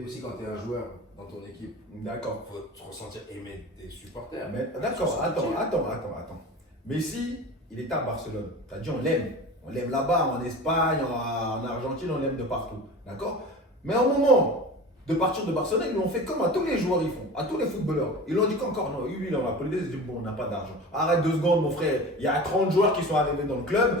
aussi quand tu es un joueur dans ton équipe, d'accord, il faut te ressentir aimer tes supporters. Mais d'accord, attends. Messi, il était à Barcelone. T'as dit on l'aime. On l'aime là-bas, en Espagne, en Argentine, on l'aime de partout. D'accord? Mais à un moment de partir de Barcelone, ils l'ont fait comme à tous les joueurs ils font, à tous les footballeurs. Ils l'ont dit qu'encore, non, lui, il a la police, il dit bon, on n'a pas d'argent. Arrête 2 secondes, mon frère. Il y a 30 joueurs qui sont arrivés dans le club,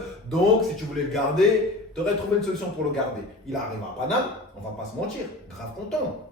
donc si tu voulais le garder, tu aurais trouvé une solution pour le garder. Il arrive à Paname, on va pas se mentir, grave content.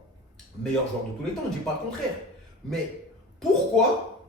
Meilleur joueur de tous les temps, je ne dis pas le contraire. Mais pourquoi,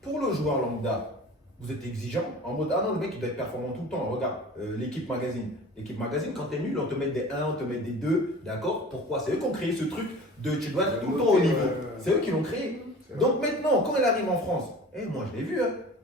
pour le joueur lambda, vous êtes exigeant en mode ah non, le mec il doit être performant tout le temps. Regarde, l'équipe magazine. L'équipe magazine, quand tu es nul, on te met des 1, on te met des 2. D'accord? Pourquoi? C'est eux qui ont créé ce truc de tu dois être tout le temps au niveau. C'est eux qui l'ont créé. Donc maintenant, quand il arrive en France, moi je l'ai vu,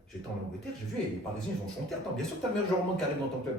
j'étais en Angleterre, j'ai vu, les Parisiens ils ont chanté. Attends, bien sûr que tu as le meilleur joueur au monde qui arrive dans ton club.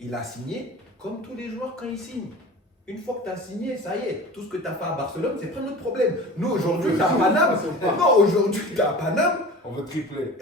Il a signé comme tous les joueurs quand ils signent. Une fois que tu as signé, ça y est, tout ce que tu as fait à Barcelone, c'est pas notre problème. Nous aujourd'hui, tu es à Paname. Non, aujourd'hui, tu es à Paname. On veut tripler.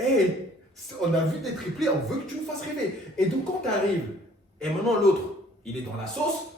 On a vu des triplés, on veut que tu nous fasses rêver. Et donc quand tu arrives, et maintenant l'autre, il est dans la sauce,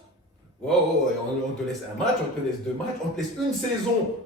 on te laisse un match, on te laisse 2 matchs, on te laisse une saison.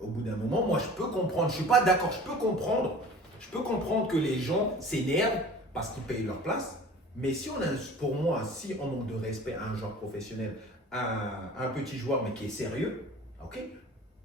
Au bout d'un moment, moi je peux comprendre, je ne suis pas d'accord, je peux comprendre que les gens s'énervent parce qu'ils payent leur place. Mais si pour moi, si on manque de respect à un joueur professionnel, à un petit joueur mais qui est sérieux, ok,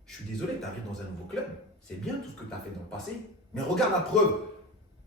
je suis désolé, tu arrives dans un nouveau club. C'est bien tout ce que tu as fait dans le passé. Mais regarde la preuve.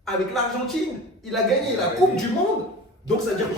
Avec l'Argentine, il a gagné la Coupe du Monde. Donc ça veut dire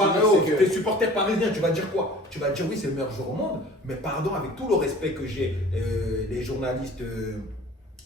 tes supporters parisiens, tu vas dire quoi? Tu vas dire oui, c'est le meilleur joueur au monde. Mais pardon, avec tout le respect que j'ai, les journalistes,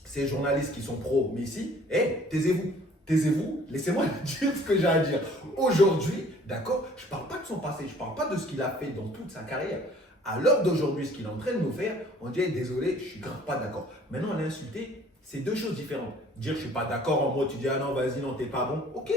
ces journalistes qui sont pro Messi, taisez-vous, laissez-moi dire ce que j'ai à dire. Aujourd'hui, d'accord, je ne parle pas de son passé, je ne parle pas de ce qu'il a fait dans toute sa carrière. À l'heure d'aujourd'hui, ce qu'il est en train de nous faire, on dit désolé, je suis grave pas d'accord. Maintenant, on l'a insulté, c'est deux choses différentes. Dire je suis pas d'accord en mode, tu dis ah non, vas-y, non, t'es pas bon. Ok,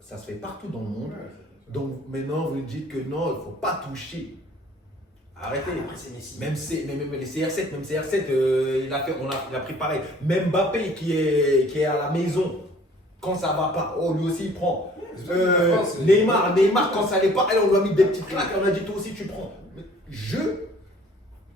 ça se fait partout dans le monde. Donc maintenant, vous dites que non, il ne faut pas toucher. Arrêtez. Après, c'est Messi. Même les CR7, il a pris pareil. Même Mbappé qui est à la maison, quand ça va pas, oh lui aussi il prend. Neymar, quand ça allait pas, on lui a mis des petites claques, on a dit toi aussi tu prends. Mais je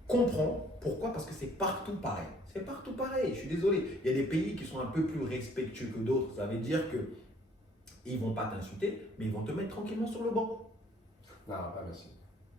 comprends pourquoi, parce que c'est partout pareil. C'est partout pareil, je suis désolé. Il y a des pays qui sont un peu plus respectueux que d'autres. Ça veut dire que ils vont pas t'insulter, mais ils vont te mettre tranquillement sur le banc. Non, pas Messi.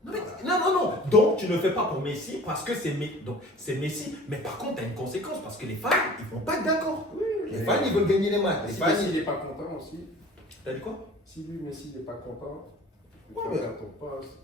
Non. Donc, tu ne le fais pas pour Messi parce que c'est Messi. Mais par contre, tu as une conséquence parce que les fans, ils ne vont pas être d'accord. Les fans, ils veulent gagner les matchs. Les Si fans, Messi n'est pas content aussi, T'as dit quoi? si lui, Messi n'est pas content, Ouais, tu mais- regardes ton poste.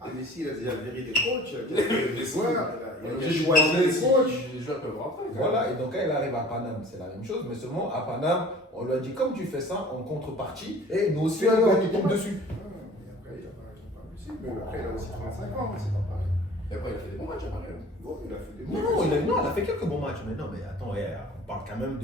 Ah, Messi, il a déjà viré des coachs. Il a viré des joueurs. Il a J'ai choisi des coachs. Les joueurs peuvent rentrer. quand Voilà, même. et donc quand il arrive à Paname, c'est la même chose, mais seulement à Paname, on lui a dit comme tu fais ça en contrepartie, et nous aussi, on lui tombe dessus. Et après, il a pas Messi, mais après, il a aussi 35 ans, c'est pas pareil. Et après, il a fait des bons matchs après. Bon, il a fait des Non, il a fait quelques bons matchs, mais non, mais attends, on parle quand même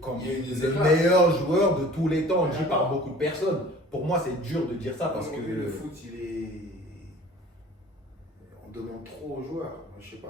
comme Il y a eu des le éclats. meilleur joueur de tous les temps, dit par beaucoup de personnes. Pour moi, c'est dur de dire ça parce que. le foot, on demande trop aux joueurs. Moi, je sais pas,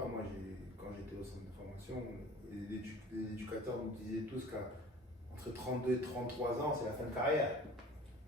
quand j'étais au centre de formation, les éducateurs nous disaient tous qu'entre 32 et 33 ans, c'est la fin de carrière.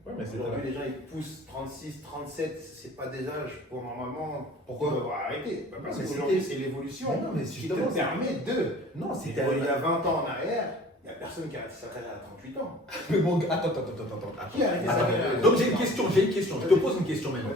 Ouais, mais c'est Aujourd'hui, les gens ils poussent 36, 37, c'est pas des âges pour normalement. Pourquoi? Ils doivent arrêter. Parce mais qu'aujourd'hui, c'était- c'est l'évolution Mais non, mais qui justement, te permet de. Non, Il c'était. y a 20 ans en arrière, il n'y a personne qui a arrêté sa carrière à 38 ans. Mais bon, attends. Qui a arrêté sa Attends. carrière? Donc j'ai une question. Je te pose une question maintenant.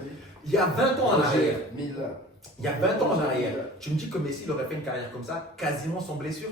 Il y a 20 ans en arrière, il y a 20 ans en arrière, tu me dis que Messi il aurait fait une carrière comme ça, quasiment sans blessure.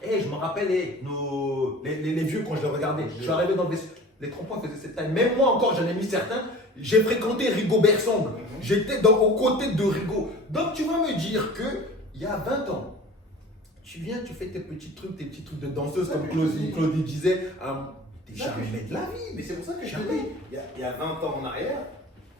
Je me rappelle les vieux quand je les regardais. Je suis arrivé dans le vestiaire. Les 3 points faisaient cette taille. Même moi encore, j'en ai mis certains. J'ai fréquenté Rigo Bersong. J'étais aux côtés de Rigo. Donc tu vas me dire que il y a 20 ans, tu viens, tu fais tes petits trucs de danseuse comme Claudie disait. T'es jamais de la vie. Mais c'est pour ça que je te Jamais. dis, il y a 20 ans en arrière,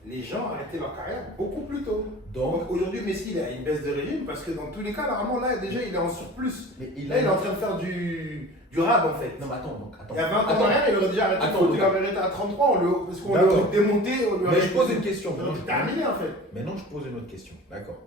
les gens arrêtaient leur carrière beaucoup plus tôt. Donc, Donc aujourd'hui, Messi il a une baisse de régime parce que dans tous les cas, normalement, là, déjà, il est en surplus. mais Là, il est en train de faire du rab en fait. Non, mais attends. Il y a 20 ans en arrière, il aurait déjà arrêté. Attends, Il avait arrêté à 33, parce qu'on D'accord. l'aurait démonté. On lui Mais aurait je pose une question. C'est terminé en fait. Maintenant, je pose une autre question. D'accord.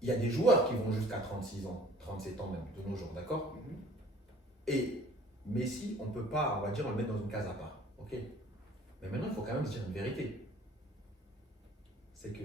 Il y a des joueurs qui vont jusqu'à 36 ans, 37 ans même, de nos jours, d'accord? Et Messi, on ne peut pas, on va dire, on le mettre dans une case à part. Ok? Mais maintenant, il faut quand même se dire une vérité. C'est que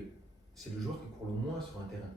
c'est le joueur qui court le moins sur un terrain.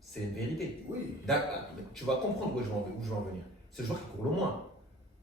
C'est une vérité. Oui. Tu vas comprendre où je veux en venir. C'est le joueur qui court le moins.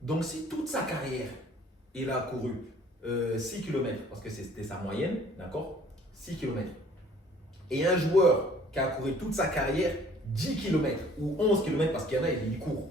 Donc, si toute sa carrière, il a couru 6 km, parce que c'était sa moyenne, d'accord? 6 km. Et un joueur qui a couru toute sa carrière 10 km ou 11 km, parce qu'il y en a, il court.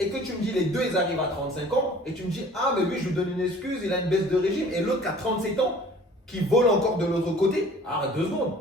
Et que tu me dis, les deux, ils arrivent à 35 ans, et tu me dis, ah, mais lui, je lui donne une excuse, il a une baisse de régime, et l'autre qui a 37 ans, qui vole encore de l'autre côté, arrête 2 secondes.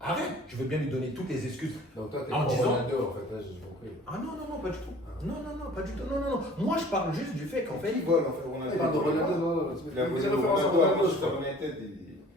Arrête, je veux bien lui donner toutes les excuses. Donc toi, t'es En pour disant- Ronaldo, en fait, là, j'ai compris. Ah non, pas du tout. Non, pas du tout. Non. Moi, je parle juste du fait qu'en fait, Il vole en fait. Il parle de Ronaldo, non, Il a volé c'est le référence à Ronaldo à Ronaldo, cause je de crois. United.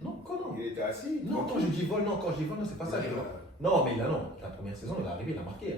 non, quoi non. Il était assis. Non, quand je dis vol, non, c'est pas ça. Non, mais là, non. La première saison, il est arrivé, il a marqué.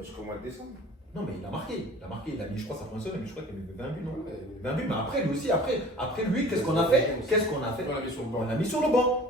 Jusqu'au mois de décembre. Non, mais il a marqué. Il a mis, je crois, sa première saison, mais je crois qu'il a mis 20 buts, non? Ouais, 20 buts, mais après, lui aussi, après lui, qu'est-ce qu'on a fait? on l'a mis sur le banc. On l'a mis sur le banc.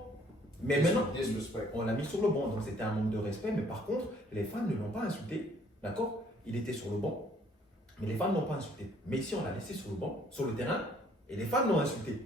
Mais maintenant, Disrespect. on l'a mis sur le banc, donc c'était un manque de respect, mais par contre, les fans ne l'ont pas insulté, d'accord? Il était sur le banc, mais les fans ne l'ont pas insulté. Mais ici, on l'a laissé sur le banc, sur le terrain, et les fans l'ont insulté.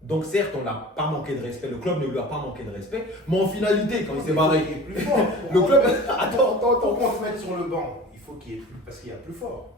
Donc certes, on n'a pas manqué de respect, le club ne lui a pas manqué de respect, mais en finalité, quand il s'est barré, Il est plus fort. le club... Attends. Pour qu'on se mette sur le banc, il faut qu'il y ait plus. Parce qu'il y a plus fort.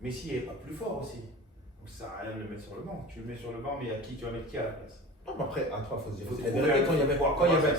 Messi n'est pas plus fort aussi. Donc ça sert à rien de le mettre sur le banc. Tu le mets sur le banc, mais il y a qui? Tu vas mettre qui à la place? Non, mais après, à toi, il faut se dire, Faut c'est la trouver vérité, un- quand il y avait...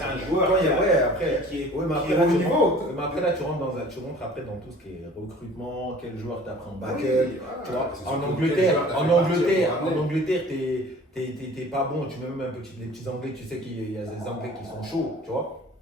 un joueur quand il y qui a- avait, ouais, après... qui est, Oui, mais qui après, est là, au tu niveau. rentres, mais après, là, tu rentres après dans tout ce qui est recrutement, quel joueur t'as pris en backup, Oui, voilà. tu vois. c'est En surtout Angleterre, quel joueur t'as fait partir pour ramener. t'es pas bon, tu mets même les petits Anglais, tu sais qu'il y a des Anglais qui sont chauds, tu vois.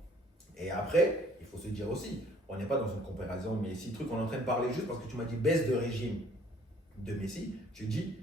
Et après, il faut se dire aussi, on n'est pas dans une comparaison Messi, truc, on est en train de parler juste parce que tu m'as dit baisse de régime de Messi, tu dis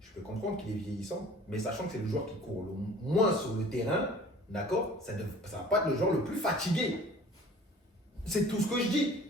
je peux comprendre qu'il est vieillissant, mais sachant que c'est le joueur qui court le moins sur le terrain, d'accord, ça ne va pas être le joueur le plus fatigué. C'est tout ce que je dis.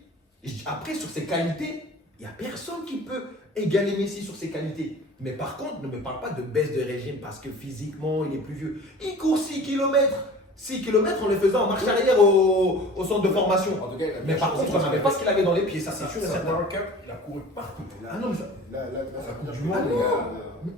Après, sur ses qualités, il n'y a personne qui peut égaler Messi sur ses qualités. Mais par contre, ne me parle pas de baisse de régime parce que physiquement, il est plus vieux. Il court 6 km. 6 km, on les faisait en marche arrière au centre de formation. En tout cas, Mais par contre, on n'avait pas ce qu'il avait dans les pieds, ça c'est sûr et Sa certain. World Cup, il a couru partout. Ah non, mais ça. Là, ça coupe du Ah monde, les non. gars.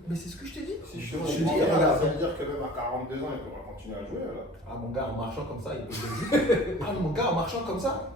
Mais c'est ce que je t'ai dit. Si je te Je comprends dis, bien, regarde. ça veut dire que même à 42 ans, il pourra continuer à jouer. Là. Ah mon gars, en marchant comme ça, il peut jouer. Ah mon gars, en marchant comme ça.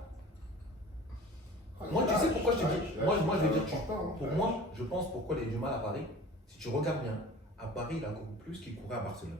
Moi, tu sais pourquoi je te dis. Moi, je vais dire. Pour moi, je pense pourquoi il a eu du mal à Paris. Si tu regardes bien, à Paris, il a couru plus qu'il courait à Barcelone.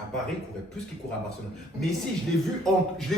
À Paris, il courait plus qu'il courait à Barcelone. Messi, je l'ai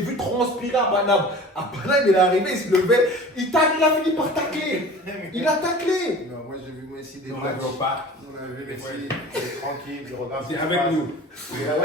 vu transpirer à Paname. À Paname, il est arrivé, il se levait, il a fini par tacler. Il a taclé. Non, moi j'ai vu Messi des On matchs. l'a vu au parc. On a vu Messi. Il est tranquille, il regarde. C'est avec nous. Ça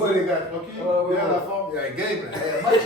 va les gars, tranquille. Ouais. Bien à la forme. Il y a un game, il y a un match.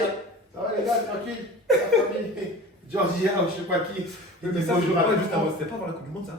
Ça va les gars, tranquille. La famille. Georgia ou je sais pas qui. Mais ça, Bonjour à juste tous. avant, c'était pas avant la Coupe du Monde, ça.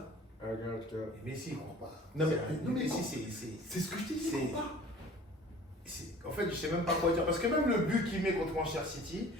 Messi, il court pas. Non, mais Messi, c'est ce que je t'ai dit, il court pas. En fait, je sais même pas quoi dire. Parce que même le but qu'il met contre Manchester City,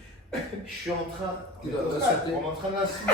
je suis en train. Il doit on l'insulter. est en train d'insulter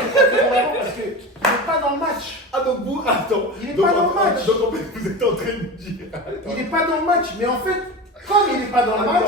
parce qu'il n'est pas dans le match. Ah, donc vous, attends. Il est donc, pas dans le match. Donc en fait, vous êtes en train de dire. Il n'est pas dans le match. Mais en fait, comme il n'est pas dans le match,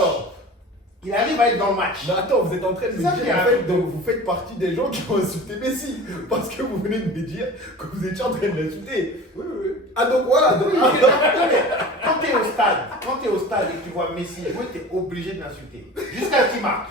il arrive à être dans le match. Mais attends, vous êtes en train de me C'est ça dire, qui en arrive. fait, donc vous faites partie des gens qui ont insulté Messi. Parce que vous venez de me dire que vous étiez en train de l'insulter. Oui. Ah, donc voilà. Donc, Non, mais quand tu es au stade et que tu vois Messi jouer, tu es obligé de l'insulter. Jusqu'à ce qu'il marque.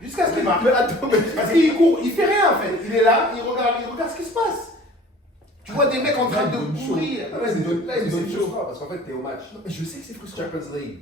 Jusqu'à ce qu'il marque. Mais attends, mais. Parce qu'il court, il fait rien en fait. Il est là, il regarde ce qui se passe. Tu vois des mecs en train de courir. Ah ouais, c'est Là, ils ont chaud. frustrant parce qu'en fait, t'es au match. Mais je sais que c'est frustrant. Champions League.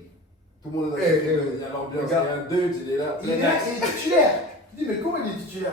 Tout le monde est Eh, là. Il y a l'ambiance. Il y regarde. a un dude, il est là. Il est là, il est titulaire. Tu dis, mais comment il est titulaire?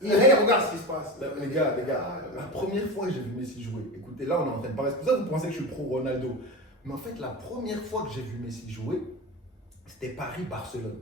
Il est là, il regarde ce qui se passe. Les gars, la première fois que j'ai vu Messi jouer, écoutez, là on est en train de parler, c'est pour ça que vous pensez que je suis pro Ronaldo. Mais en fait, la première fois que j'ai vu Messi jouer, c'était Paris-Barcelone.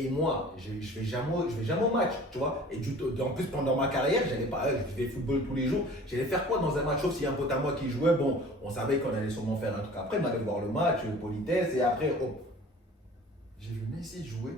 Et moi, je vais jamais au match, tu vois. Et en plus, pendant ma carrière, je fais football tous les jours. J'allais faire quoi dans un match? Sauf s'il y a un pote à moi qui jouait, bon, on savait qu'on allait sûrement faire un truc après, mais on allait voir le match, politesse, et après, hop. J'ai vu Messi jouer,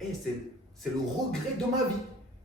et c'est le regret de ma vie.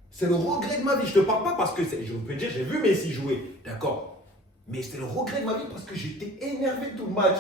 C'est le regret de ma vie. Je ne te parle pas parce que, je peux te dire, j'ai vu Messi jouer, d'accord. Mais c'est le regret de ma vie parce que j'étais énervé tout le match.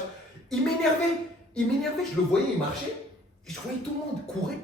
Il m'énervait, je le voyais, il marchait. Et je voyais tout le monde courir.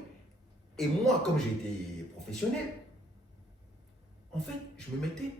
Et moi, comme j'étais professionnel, en fait, je me mettais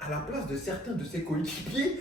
à la place de certains de ses coéquipiers.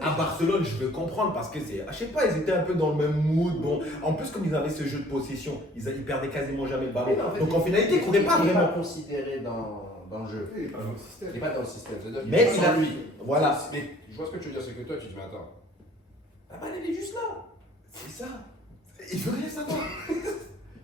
À Barcelone, je veux comprendre parce que je sais pas, ils étaient un peu dans le même mood. Bon, en plus, comme ils avaient ce jeu de possession, ils perdaient quasiment jamais le ballon. Donc en finalité, ils ne couraient pas Il n'est vraiment. pas considéré dans le jeu. Il est pas dans le système. Il n'est pas dans le système. C'est-à-dire Mais qu'il il a sans lui. Voilà. Mais je vois ce que tu veux dire, c'est que toi, tu te dis, mais attends. La balle, elle est juste là. C'est ça. Il veut rien savoir.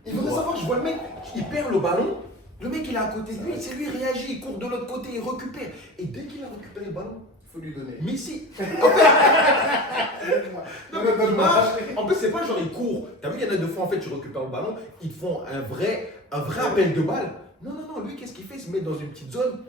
Il veut rien savoir. Je vois le mec, il perd le ballon. Le mec, il est à côté de lui. C'est lui, il réagit. Il court de l'autre côté, il récupère. Et dès qu'il a récupéré le ballon, Il faut lui donner. Messi. En fait, non, mais il marche. En plus, c'est pas genre il court. T'as vu, il y en a deux fois, en fait, tu récupères le ballon. Ils font un vrai appel de balle. Non, lui, qu'est-ce qu'il fait? Il se met dans une petite zone.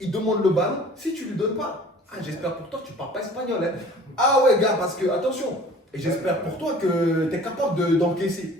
Il demande le ballon. Si tu lui donnes pas, j'espère pour toi que tu parles pas espagnol. Hein. Ah ouais, gars, parce que, attention. Et j'espère pour toi que tu es capable d'encaisser.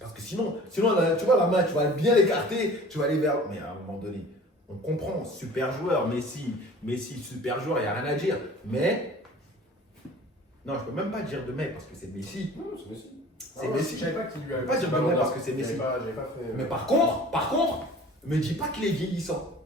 Parce que sinon, tu vois, la main, tu vas bien l'écarter, tu vas aller vers. Mais à un moment donné, on comprend, super joueur, Messi, super joueur, il n'y a rien à dire. Mais, non, je peux même pas dire de mec parce que c'est Messi. Non, c'est Messi. C'est Messi. Je savais pas qu'il lui Je avait peux pas dire de mec parce que c'est Messi. J'avais pas fait. Mais par contre, me dis pas qu'il est vieillissant.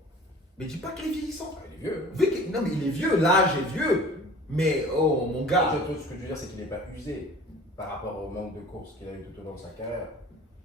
Mais dis pas qu'il est vieillissant. Ah, il est vieux. Non, mais il est vieux, l'âge est vieux. Mais, oh, mon gars. Ce que je veux dire, c'est qu'il n'est pas usé par rapport au manque de courses qu'il a eu tout au long de sa carrière.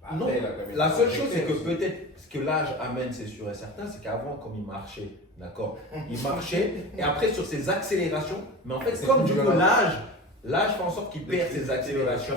Après, Non, il a quand même la été seule chose, c'est que aussi. peut-être ce que l'âge amène, c'est sûr et certain, c'est qu'avant, comme il marchait, d'accord, il marchait, et après sur ses accélérations, mais en fait, C'est comme du plus coup, le l'âge fait en sorte qu'il perd ses accélérations.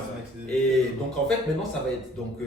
Et donc, en fait, maintenant, ça va être, donc,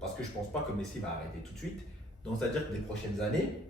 parce que je pense pas que Messi va arrêter tout de suite, donc c'est-à-dire que les prochaines années,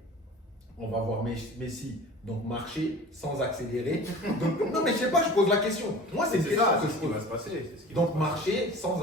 on va voir Messi donc marcher sans accélérer. Donc, non, mais je sais pas, je pose la question. Moi, c'est une question ça, que c'est je ce qui pose. va se passer. c'est ce qui Donc va marcher sans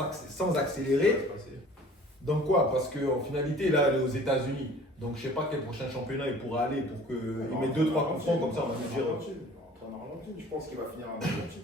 se accélérer. passer. Donc quoi? Parce qu'en finalité, là, aux États-Unis, Donc je sais pas quel prochain championnat il pourra aller pour qu'il mette 2-3 coups francs comme ça, on va nous dire. En Argentine, je pense qu'il va finir en Argentine.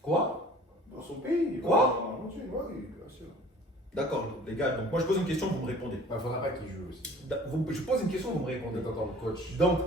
Quoi? Dans son pays. Quoi? En Argentine, oui, bien sûr. D'accord, les gars, donc moi je pose une question, vous me répondez. Il faudra pas qu'il joue aussi. Je pose une question, vous me répondez. T'entends le coach. Donc,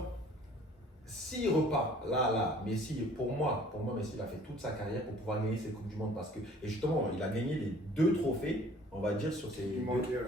s'il repart là, Messi, pour moi, Messi, il a fait toute sa carrière pour pouvoir gagner cette Coupe du Monde parce que, et justement, il a gagné les 2 trophées, on va dire, sur ces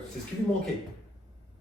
c'est ce qui lui manquait.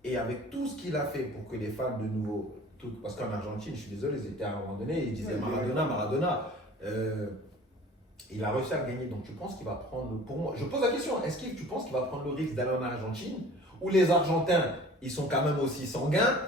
Et avec tout ce qu'il a fait pour que les fans de nouveau, parce qu'en Argentine, je suis désolé, ils étaient à un moment donné, ils disaient Maradona. Il a réussi à gagner, donc tu penses qu'il va prendre, pour moi, je pose la question, est-ce que tu penses qu'il va prendre le risque d'aller en Argentine, où les Argentins, ils sont quand même aussi sanguins,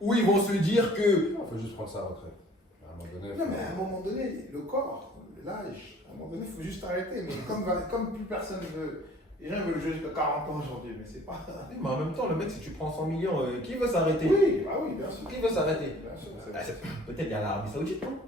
où ils vont se dire que... Il faut juste prendre sa retraite. À un moment donné, Non, mais à un moment donné, le corps, l'âge, à un moment donné, il faut juste arrêter. Mais comme plus personne veut, les gens veulent jouer jusqu'à 40 ans aujourd'hui, mais c'est pas... Mais en même temps, le mec, si tu prends 100 millions, qui veut s'arrêter? Oui, ah oui, bien sûr. Qui veut s'arrêter? Bien sûr, Peut-être il y a l'Arabie Saoudite, non?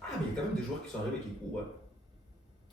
Ah, mais il y a quand même des joueurs qui sont arrivés qui courent, ouais.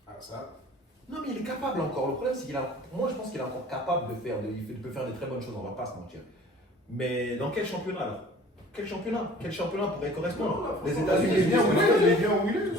Ah, ça. Non, mais il est capable encore. Le problème, c'est qu'il a. Moi, je pense qu'il est encore capable de faire. Il peut faire des très bonnes choses, on ne va pas se mentir. Mais dans quel championnat alors? Quel championnat pourrait correspondre? Les États-Unis. Il est bien où il est,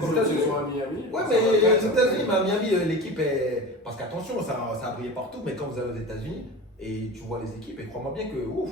Comme les États-Unis sont à Miami. Ouais, mais les États-Unis, mais à Miami, l'équipe est. Parce qu'attention, ça a brillé partout, mais quand vous allez aux États-Unis et tu vois les équipes, et crois-moi bien que, ouf,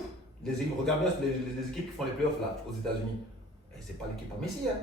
regarde bien les équipes qui font les playoffs là, aux États-Unis. Et c'est pas l'équipe à Messi, hein.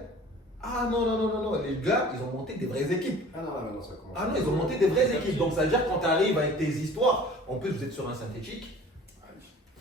Ah non, les gars, ils ont monté des vraies équipes. Ah non, ça commence. Ah non, ils ont monté des vraies équipes. Donc ça veut dire quand tu arrives avec tes histoires, en plus vous êtes sur un synthétique.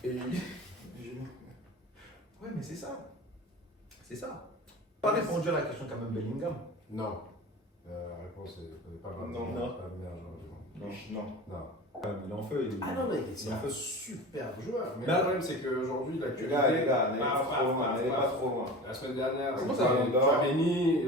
Et... Ouais, mais c'est ça. C'est ça. Pas répondu à la question quand même Bellingham. Non. La réponse est pas bonne. Non. Pas le meilleur joueur du monde. Non. Il est en feu. Ah non, mais c'est un super joueur. Mais Bah, le problème, c'est qu'aujourd'hui, Les gars, n'allez pas trop loin. La semaine dernière, Comment c'était ça Chouameni.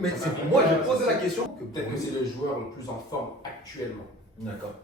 Mais c'est moi, j'ai posé la question. Peut-être que c'est le joueur le plus en forme actuellement. D'accord.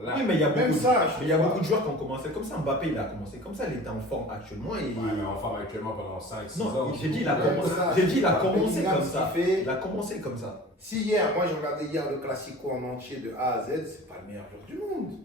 Là, Oui, mais il y a Même beaucoup, ça, il y a beaucoup de joueurs qui ont commencé comme ça. Mbappé, il a commencé comme ça. Il était en forme actuellement. Et... Ouais, mais en forme actuellement pendant 5-6 ans. Non, j'ai dit, il a Même commencé, ça, j'ai dit, il a commencé Bellingham, comme ce ça. qu'il fait- Il a commencé comme ça. Si hier, moi j'ai regardé hier le Classico en entier de A à Z, c'est pas le meilleur joueur du monde.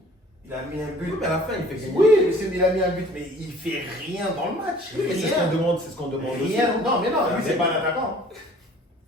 Il a mis un but. Oui, mais à la fin, il fait gagner. Oui, mais il a mis un but, mais il fait rien dans le match. Oui, mais c'est ce Rien. qu'on demande, c'est ce qu'on demande aussi. Rien. Non, mais non, lui Mais- c'est pas un attaquant.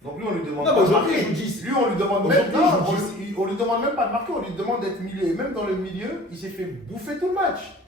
Donc lui on lui demande Non, pas mais de aujourd'hui, marquer. il joue 10. Lui on lui demande Aujourd'hui, même, non, il joue on lui demande même pas de marquer, on lui demande d'être milieu. Et même dans le milieu, il s'est fait bouffer tout le match.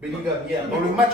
Bellingham hier, dans le match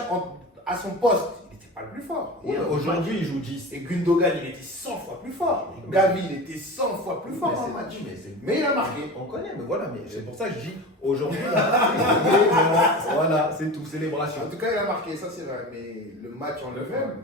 à son poste, il n'était pas le plus fort. Oui, Hier, mais aujourd'hui, il joue 10. et Gundogan, il était 100 fois plus fort. Gavi, il était 100 fois plus fort Mais dans le c'est- match. mais Mais il a marqué. On connaît, mais voilà, mais c'est pour ça que je dis aujourd'hui. Voilà, c'est tout, célébration. En tout cas, il a marqué, ça c'est vrai. Mais le match en lui-même,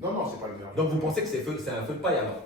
non, c'est pas le meilleur. Donc vous pensez que c'est un feu de paille alors?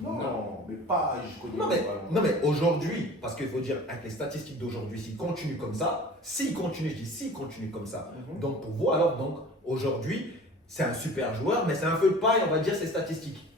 Non, mais pas jusqu'au niveau. Non mais aujourd'hui, parce qu'il faut dire, avec les statistiques d'aujourd'hui, s'il continue comme ça, s'il continue comme ça, donc pour vous alors, donc aujourd'hui, c'est un super joueur, mais c'est un feu de paille, on va dire, ses statistiques.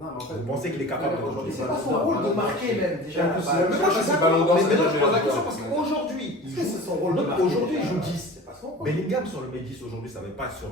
Non, mais en fait, Vous pensez qu'il est capable aujourd'hui, C'est pas son rôle de marquer même déjà. En plus, Bah, c'est- Mais moi, je suis c'est d'accord, Ballon d'Or, mais c'est maintenant, je déjà pose la un question joueur. parce qu'aujourd'hui, il Est-ce que joue. c'est son rôle de Non, marquer aujourd'hui, il déjà joue 10. C'est pas son rôle. Bellingham sur le Médis aujourd'hui, ça ne va pas sur,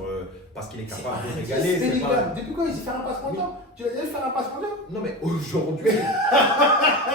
parce qu'il est C'est capable pas de un régaler. 10, c'est Bellingham. pas- Depuis quand il sait faire un passe mondial? Tu l'as déjà fait faire un passe mondial? Non mais aujourd'hui.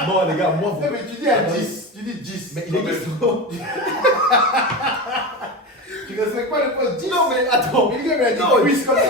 Non les gars, moi vous. Non, mais tu dis à 10. Tu dis 10. Mais il est 10. Tu respectes pas le poste 10. Non mais attends. Bellingham, il a dit Non, 8 comme ça.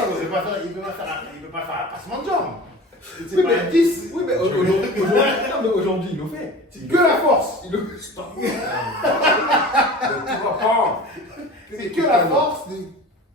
Il ne peut pas faire un passement de jambe. C'est Oui, pas mais- un 10. Oui mais aujourd'hui il le fait. C'est que la force. Il le C'est que la force. Des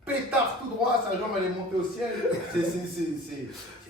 pétards tout droit. Sa jambe elle est montée au ciel. C'est.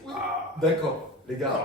Ah. D'accord, les gars.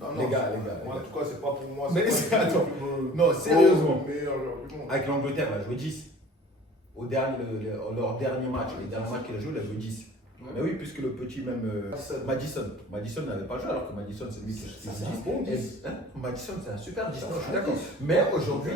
Non, Les gars. Moi, en tout cas, c'est pas pour moi. Mais c'est pas attends. le plus beau- Non, sérieusement. Le meilleur joueur du monde. Avec l'Angleterre, il a joué 10. Au dernier, leur dernier match, les derniers matchs qu'il a joué, il a joué 10. Mais oui, puisque le petit même Madison n'avait pas joué, alors que Madison c'est lui qui Ça, joue c'est un 10. bon Et- 10. hein, Madison c'est un super 10, non, je suis d'accord. Mais aujourd'hui,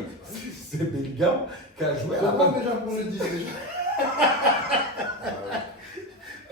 c'est Bellingham qui a joué à la Comment base. déjà pour le 10 déjà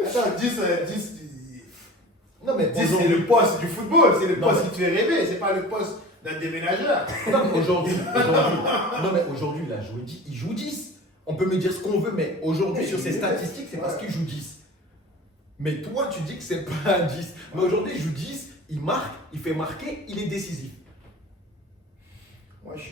Attends, 10. Non mais 10 c'est aujourd'hui, le poste du football, c'est le Non, poste mais- qui te fait rêver, c'est pas le poste d'un déménageur. non, mais aujourd'hui, il a joué 10, il joue 10. On peut me dire ce qu'on veut, mais aujourd'hui, Oui, sur ses il est- statistiques, c'est parce ouais. qu'il joue 10. Mais toi, tu dis que c'est pas un 10. Mais aujourd'hui, il joue 10, il marque, il fait marquer, il est décisif.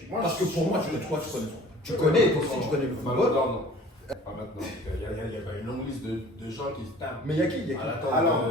Parce que pour moi, tu connais. Tu connais, toi aussi, tu connais le Ballon football. d'Or, non. Pas maintenant. Il y a une longue liste de gens qui se tapent. Mais il y a qui? Il y a À qui? l'attente Haaland.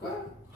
Quoi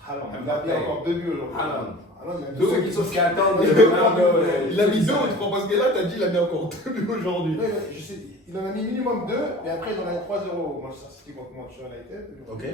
Haaland, il a mis encore 2 buts aujourd'hui. Haaland. Haaland, il a mis Tous ceux qui sont qui attendent. Ronaldo, Il a mis 2 ou 3 parce que là, t'as dit il a mis encore 2 buts aujourd'hui. Ouais, je sais, il en a mis minimum 2, et après il en a mis 3-0 au Manchester City contre Manchester United. Ok.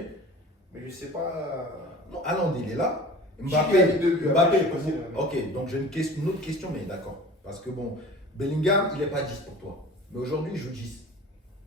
Mais je sais pas. Non, Haaland, il est là. Qui a mis 2 buts? Mbappé, Après, je sais pas s'il a mis. ok, donc j'ai une autre question, mais d'accord. Parce que bon, Bellingham, il n'est pas 10 pour toi. Mais aujourd'hui, il joue 10.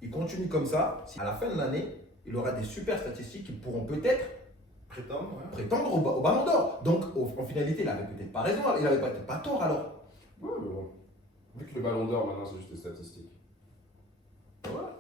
Il continue comme ça. Si à la fin de l'année, il aura des super statistiques qui pourront peut-être Prétendre, ouais. prétendre au Ballon d'Or. Donc, en finalité, il n'avait peut-être pas raison, il n'avait peut-être pas tort alors. Ouais, mais bon. Vu que le ballon d'or, maintenant, c'est juste des statistiques. Voilà.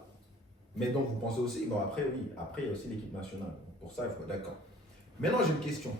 Mais donc, vous pensez aussi, bon, après, oui, après, il y a aussi l'équipe nationale. Pour ça, il faut être d'accord. Maintenant, j'ai une question.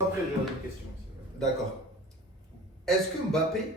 Après, j'aurai une question aussi. D'accord. Est-ce que Mbappé,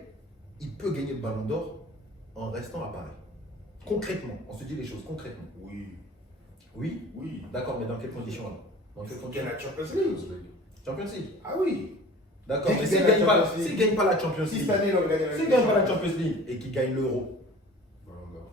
il peut gagner le Ballon d'Or en restant à Paris? Concrètement, on se dit les choses concrètement. Oui, Oui. oui. D'accord, mais dans quelles conditions alors? Dans quelles Il conditions? gagne la Champions League. Champions League. Ah oui. D'accord, Dès mais qu'il s'il gagne ne la gagne, Champions League. s'il gagne pas la Champions Si League, cette année, il aurait gagné la s'il gagne pas la Champions League et qu'il gagne l'Euro, Ballon d'or.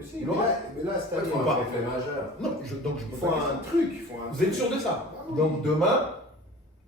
Aussi, Il mais aura. là, cette année, faut il pas. faut Effet majeur. non, donc je il peux faut pas un truc. Il faut un Vous êtes sûr de ça? Ah oui. Donc demain,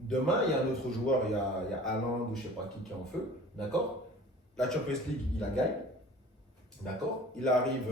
il y a un autre joueur, il y a Haaland ou je sais pas qui est en feu, d'accord? La Champions League, il la gagne, d'accord? Il arrive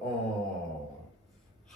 en...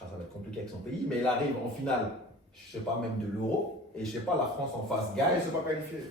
Ah, ça va être compliqué avec son pays, mais il arrive en finale, je sais pas, même de l'Euro, et je sais pas, la France en face Ah, gagne. il ne s'est pas qualifié.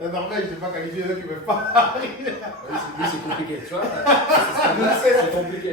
La Norvège n'est pas qualifiée, donc ils ne peuvent pas. Lui, c'est compliqué, tu vois. C'est compliqué.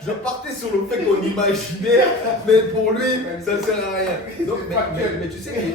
Je partais sur le fait qu'on imaginait, mais pour lui, ça ne sert à rien. Donc, mais tu sais,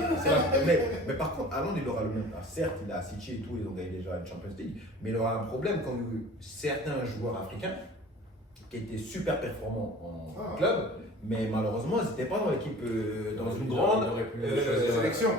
mais par contre, Haaland, il aura le même. Certes, il a City et tout, ils ont gagné déjà une Champions League, mais il aura un problème comme certains joueurs africains qui étaient super performants en club, mais malheureusement, ils n'étaient pas dans l'équipe, dans une grande Sélection.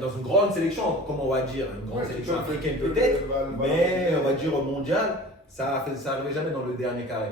dans une grande sélection, comment on va dire, une grande sélection africaine peut-être, mais on va dire au mondial, ça n'arrivait jamais dans le dernier carré.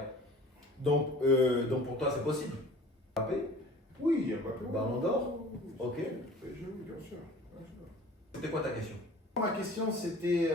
Donc pour toi, c'est possible. Mbappé, Oui, il y a pas que. Ballon d'Or, ok. Oui, bien sûr. C'était quoi ta question? Ma question, c'était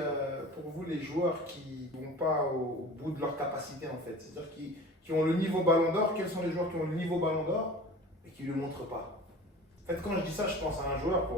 pour vous, les joueurs qui ne vont pas au bout de leur capacité, en fait. C'est-à-dire qui ont le niveau Ballon d'Or. Quels sont les joueurs qui ont le niveau Ballon d'Or et qui ne le montrent pas? En fait, quand je dis ça, je pense à un joueur.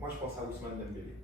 Moi, je pense à Ousmane Dembélé.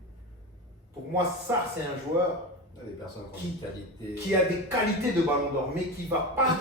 Pour moi, ça, c'est un joueur Il y a des personnes qui ont des qualités. qui a des qualités de Ballon d'Or, mais qui ne va pas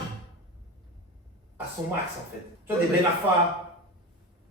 à son max, en fait. Tu vois, des Ben Arfa,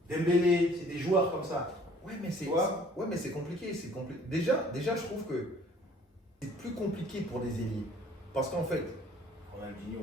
Dembélé, c'est des joueurs comme ça. Ouais, mais c'est Tu vois? ouais, mais c'est compliqué, Déjà, je trouve que c'est plus compliqué pour des ailiers. Parce qu'en fait, Ronaldinho,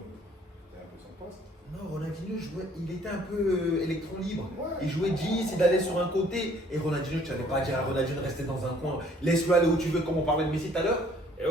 c'était un peu son poste. non, Ronaldinho jouait, il était un peu électron libre. Ouais. Il jouait 10, il allait sur un côté. Et Ronaldinho, tu n'avais pas à dire à Ronaldinho de rester dans un coin. Laisse-le aller où tu veux, comme on parlait de Messi tout à l'heure. Et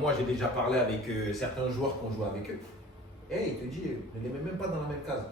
moi j'ai déjà parlé avec certains joueurs qui ont joué avec eux. Et il te dit, ne les mets même pas dans la même case.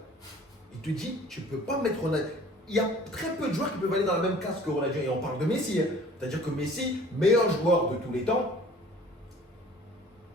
Il te dit, tu peux pas mettre Ronaldinho. Il y a très peu de joueurs qui peuvent aller dans la même case que Ronaldinho. Et on parle de Messi. Hein. C'est-à-dire que Messi, meilleur joueur de tous les temps.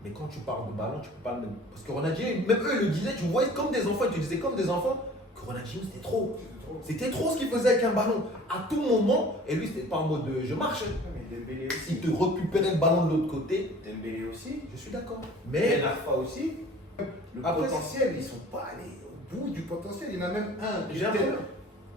Mais quand tu parles de ballon, tu peux pas le même. Parce que Ronaldinho, même eux le disaient, tu voyais comme des enfants, ils te disaient comme des enfants que Ronaldinho c'était trop. C'était trop ce qu'il faisait avec un ballon. À tout moment, et lui c'était pas en mode je marche. Mais Dembélé aussi. S'il te récupérait le ballon de l'autre côté, Dembélé aussi. je suis d'accord. Mais Ben Arfa aussi. Le Après, potentiel, ils sont pas allés au bout du potentiel. Il y en a même un. J'ai un problème.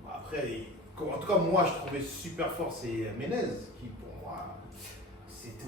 Après, en tout cas, moi, je trouvais super fort, c'est Menez, qui pour moi,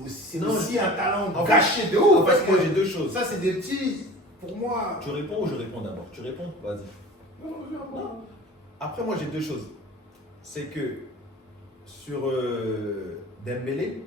c'est Non, aussi un talent en gâché de en ouf. fait, Parce moi que j'ai deux choses. ça, c'est des petits, pour moi. Tu réponds ou je réponds d'abord? Tu réponds? Vas-y. Non. Après, moi j'ai deux choses. C'est que sur Dembélé,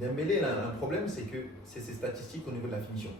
il a un problème, c'est que c'est ses statistiques au niveau de la finition.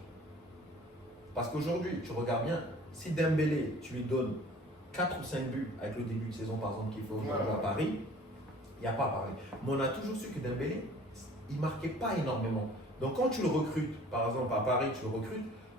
Parce qu'aujourd'hui, tu regardes bien, si Dembélé, tu lui donnes 4 ou 5 buts avec le début de saison par exemple qu'il fait aujourd'hui à Paris, il n'y a pas à parler. Mais on a toujours su que Dembélé, il ne marquait pas énormément. Donc quand tu le recrutes, par exemple à Paris, tu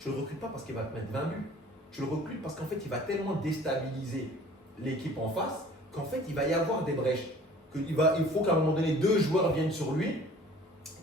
le recrutes pas parce qu'il va te mettre 20 buts. Tu le recrutes parce qu'en fait, il va tellement déstabiliser l'équipe en face qu'en fait, il va y avoir des brèches. Il faut qu'à un moment donné, 2 joueurs viennent sur lui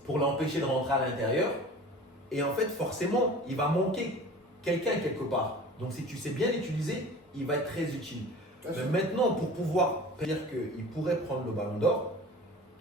pour l'empêcher de rentrer à l'intérieur. Et en fait, forcément, il va manquer quelqu'un quelque part. Donc si tu sais bien l'utiliser, il va être très utile. Mais maintenant, pour pouvoir dire qu'il pourrait prendre le ballon d'or,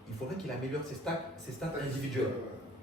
il faudrait qu'il améliore ses stats individuelles.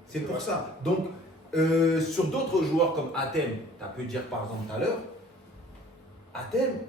C'est pour ça. Donc, sur d'autres joueurs comme Hatem, tu as pu dire par exemple tout à l'heure, Hatem,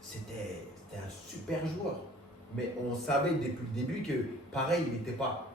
c'était un super joueur. Mais on savait depuis le début que, pareil, il n'était pas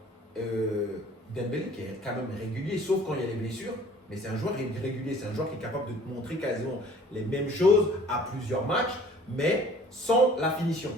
Dembélé, qui est quand même régulier, sauf quand il y a les blessures. Mais c'est un joueur régulier, c'est un joueur qui est capable de te montrer quasiment les mêmes choses à plusieurs matchs, mais sans la finition.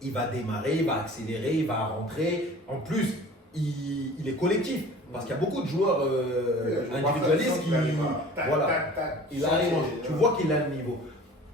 Il va démarrer, il va accélérer, il va rentrer. En plus, il est collectif. Parce qu'il y a beaucoup de joueurs individualistes qui. Voilà. Il arrive, tu vois qu'il a le niveau.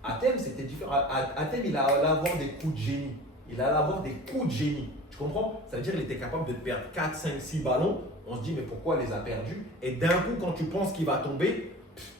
Hatem, c'était différent. Hatem, il allait avoir des coups de génie. Il allait avoir des coups de génie. Tu comprends? Ça veut dire qu'il était capable de te perdre 4, 5, 6 ballons. On se dit, mais pourquoi il les a perdus? Et d'un coup, quand tu penses qu'il va tomber,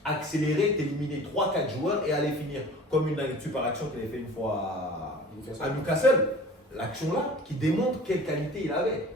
accélérer, t'éliminer 3, 4 joueurs et aller finir. Comme une super action qu'il avait fait une fois à Newcastle. L'action là, qui démontre quelle qualité il avait.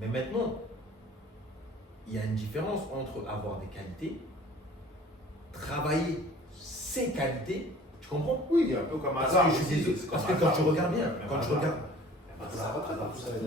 Mais maintenant, il y a une différence entre avoir des qualités, travailler ses qualités, tu comprends? Oui, un peu comme Hazard. Parce que je suis désolé, parce que quand tu regardes bien, quand tu regardes. Ça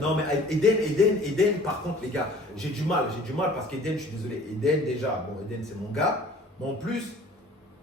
Non mais Eden, par contre les gars, j'ai du mal parce qu'Eden, je suis désolé, Eden déjà, bon Eden c'est mon gars, mais en plus,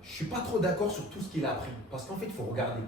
je suis pas trop d'accord sur tout ce qu'il a appris, parce qu'en fait il faut regarder.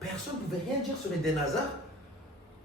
Personne ne pouvait rien dire sur Eden Hazard,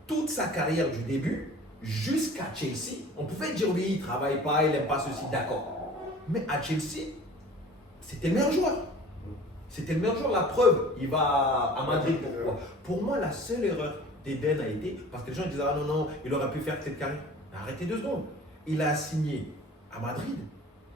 toute sa carrière du début jusqu'à Chelsea, on pouvait dire oui, il travaille pas, il n'aime pas ceci, d'accord. Mais à Chelsea, c'était le meilleur joueur. C'était le meilleur joueur, la preuve, il va à Madrid. Pourquoi? Pour moi, la seule erreur d'Eden a été, parce que les gens disaient ah non, il aurait pu faire cette carrière. Mais arrêtez 2 secondes. Il a signé à Madrid.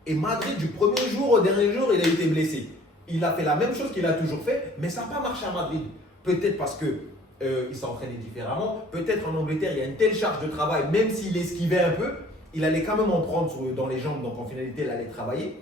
Et Madrid, du premier jour au dernier jour, il a été blessé. Il a fait la même chose qu'il a toujours fait, mais ça n'a pas marché à Madrid. Peut-être parce que il s'entraînait différemment. Peut-être en Angleterre, il y a une telle charge de travail, même s'il esquivait un peu, il allait quand même en prendre dans les jambes, donc en finalité, il allait travailler.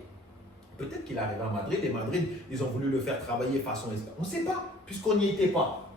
Peut-être qu'il arrive à Madrid et Madrid, ils ont voulu le faire travailler façon Espagne. On ne sait pas, puisqu'on n'y était pas.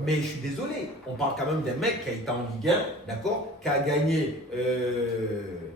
Mais je suis désolé, on parle quand même d'un mec qui a été en Ligue 1, d'accord, qui a gagné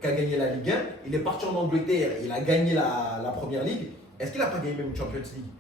la Ligue 1. Il est parti en Angleterre, il a gagné la Première Ligue. Est-ce qu'il n'a pas gagné même une Champions League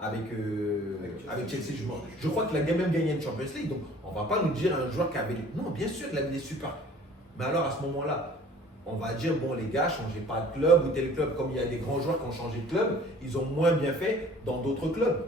avec Chelsea? Je crois qu'il a même gagné une Champions League. Donc, on ne va pas nous dire un joueur qui avait. Non, bien sûr, il a des super. Mais alors, à ce moment-là, on va dire, bon les gars, changez pas de club ou tel club, comme il y a des grands joueurs qui ont changé de club, ils ont moins bien fait dans d'autres clubs.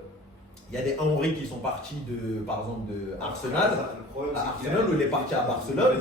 Il y a des Henry qui sont partis par exemple de Arsenal, où il est parti à Barcelone,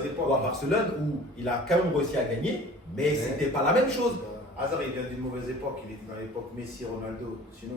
où il a quand même réussi à gagner, mais c'était pas la même chose. Hazard, il vient d'une mauvaise époque, il était dans l'époque Messi, Ronaldo. Sinon,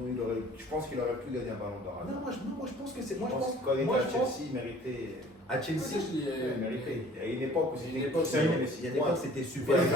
je pense qu'il aurait pu gagner un ballon d'or. Non, moi je pense que c'est. Quand il était à Chelsea, il méritait. À Chelsea, il méritait. Il y a une époque où c'était. Il y a une époque c'était super. Il y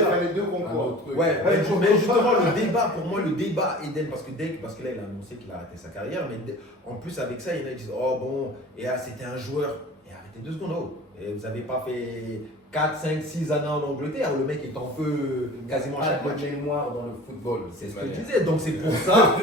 avait 2 concours. Ouais, mais justement, pour moi, le débat Eden, parce que là, il a annoncé qu'il a arrêté sa carrière, mais en plus, avec ça, il y en a qui disent oh bon, et c'était un joueur. Et arrêtez 2 secondes, oh. Et vous n'avez pas fait 4, 5, 6 années en Angleterre où le mec est en feu quasiment chaque match. mémoire dans le football. C'est ce que je disais. Donc c'est pour ça.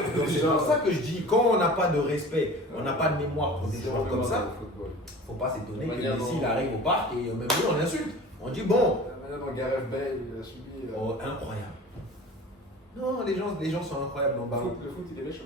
Que je dis quand on n'a pas de respect, on n'a pas de mémoire pour des joueurs comme ça. Faut pas s'étonner que Messi il arrive au parc et même nous on l'insulte. On dit bon. La manière dont Gareth Bale il a subi. Oh incroyable. Non, les gens sont incroyables dans le ballon. Le foot il est méchant.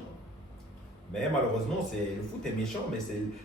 Mais malheureusement, le foot est méchant, mais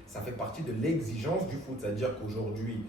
ça fait partie de l'exigence du foot. C'est-à-dire qu'aujourd'hui,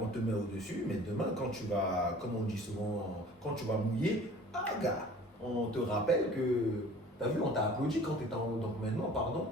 on te met au-dessus, mais demain, quand tu vas, comme on dit souvent, quand tu vas mouiller, ah gars, on te rappelle que, t'as vu, on t'a applaudi quand tu étais en. Donc maintenant, pardon,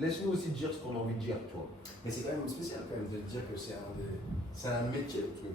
laisse-nous aussi dire ce qu'on a envie de dire, tu vois. Mais c'est quand même spécial quand même de te dire que c'est un métier. Parce que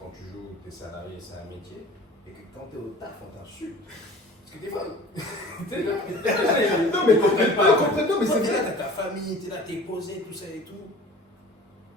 quand tu joues, tu es salarié, c'est un métier. Et que quand tu es au taf, on t'insulte. Parce que des fois, non mais non mais c'est vrai, t'as ta famille, t'es là, t'es posé, tout ça et tout.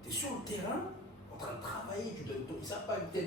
T'es sur le terrain, en train de travailler, tu donnes tout, ils savent pas que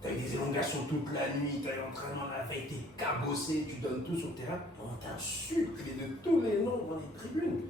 t'as eu des élongations toute la nuit, t'as eu l'entraînement la veille, t'es cabossé, tu donnes tout sur le terrain, on t'insulte, il est de tous les noms dans les tribunes.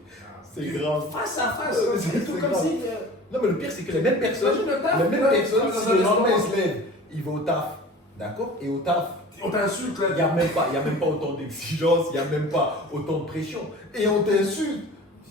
C'est grave. Face à face, c'est tout comme si. Non mais le pire c'est que les mêmes personnes, si le lendemain ils se lèvent, ils vont au taf, d'accord? Et au taf, on t'insulte là. Il n'y a même pas autant d'exigence, il n'y a même pas autant de pression. Et on t'insulte.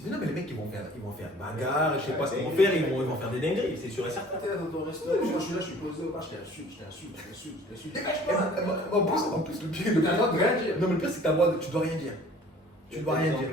Mais non, mais les mecs, ils vont faire bagarre, je sais pas ce qu'ils vont faire, ils vont faire des dingueries, c'est sûr et certain. T'es là dans ton restaurant, je suis là, je suis posé au bar, je t'insulte. Dégage pas. En plus, le pire, T'as le droit de rien dire. non, mais le pire, c'est que tu dois rien dire. Tu dois rien dire.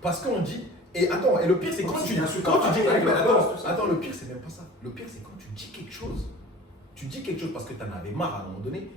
Parce qu'on dit. Et attends, et le pire, c'est quand tu dis. Attends, le pire, c'est même pas ça. Le pire, c'est quand tu dis quelque chose. Tu dis quelque chose parce que tu en avais marre à un moment donné.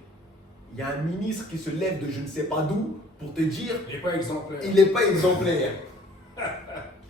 Il y a un ministre qui se lève de je ne sais pas d'où pour te dire Il n'est pas exemplaire. il n'est pas exemplaire.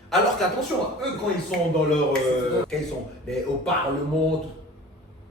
Alors qu'attention, eux, quand ils sont dans leur. Quand ils sont au Parlement,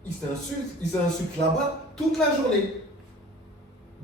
ils s'insultent là-bas toute la journée.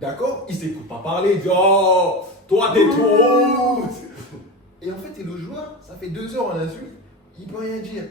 D'accord? Ils s'écoutent pas parler, ils disent oh, toi t'es trop. Et en fait, et le joueur, ça fait 2 heures en insulte, il peut rien dire.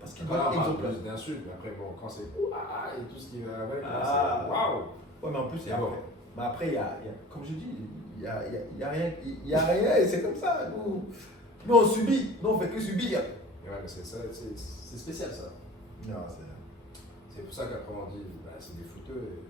Parce qu'il doit être exemplaire. Plus d'insultes, mais après, bon, quand c'est et tout ce qui va avec, Ah. c'est waouh! Ouais, mais en plus, Bon. après, comme je dis, il y a rien, et c'est comme ça. Nous, on subit, nous, on fait que subir. Ouais, mais c'est spécial ça. Non, C'est pour ça qu'après on dit, c'est des fouteux.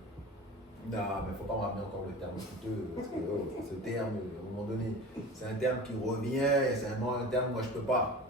non, mais faut pas me ramener encore le terme fouteux, parce que ce terme, à un moment donné, c'est un terme qui revient, et c'est un terme, moi, je peux pas.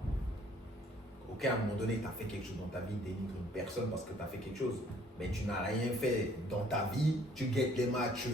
Ok, à un moment donné, tu as fait quelque chose dans ta vie, dénigre une personne parce que tu as fait quelque chose, mais tu n'as rien fait dans ta vie, tu guettes les matchs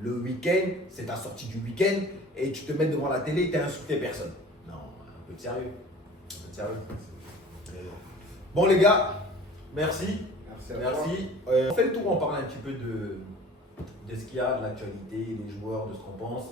le week-end, c'est ta sortie du week-end, et tu te mets devant la télé et tu n'as insulté personne. Non, un peu de sérieux. Un peu de sérieux. Bon, les gars, merci. Merci. On fait le tour, on parle un petit peu de ce qu'il y a, de l'actualité, des joueurs, de ce qu'on pense.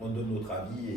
On donne notre avis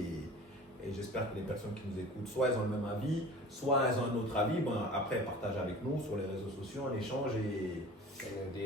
et j'espère que les personnes qui nous écoutent, soit elles ont le même avis, soit elles ont un autre avis. Ben, après, elles partagent avec nous sur les réseaux sociaux, on échange et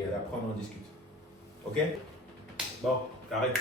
après on en discute. Ok? Bon, carré.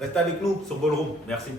Restez avec nous sur Ballroom. Merci.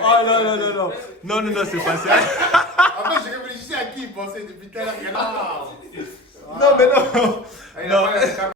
Oh non, non, non, non. Non, non, non, c'est pas ça. En fait, j'ai réfléchi à qui il pensait depuis tout à l'heure. Non, mais non. Non.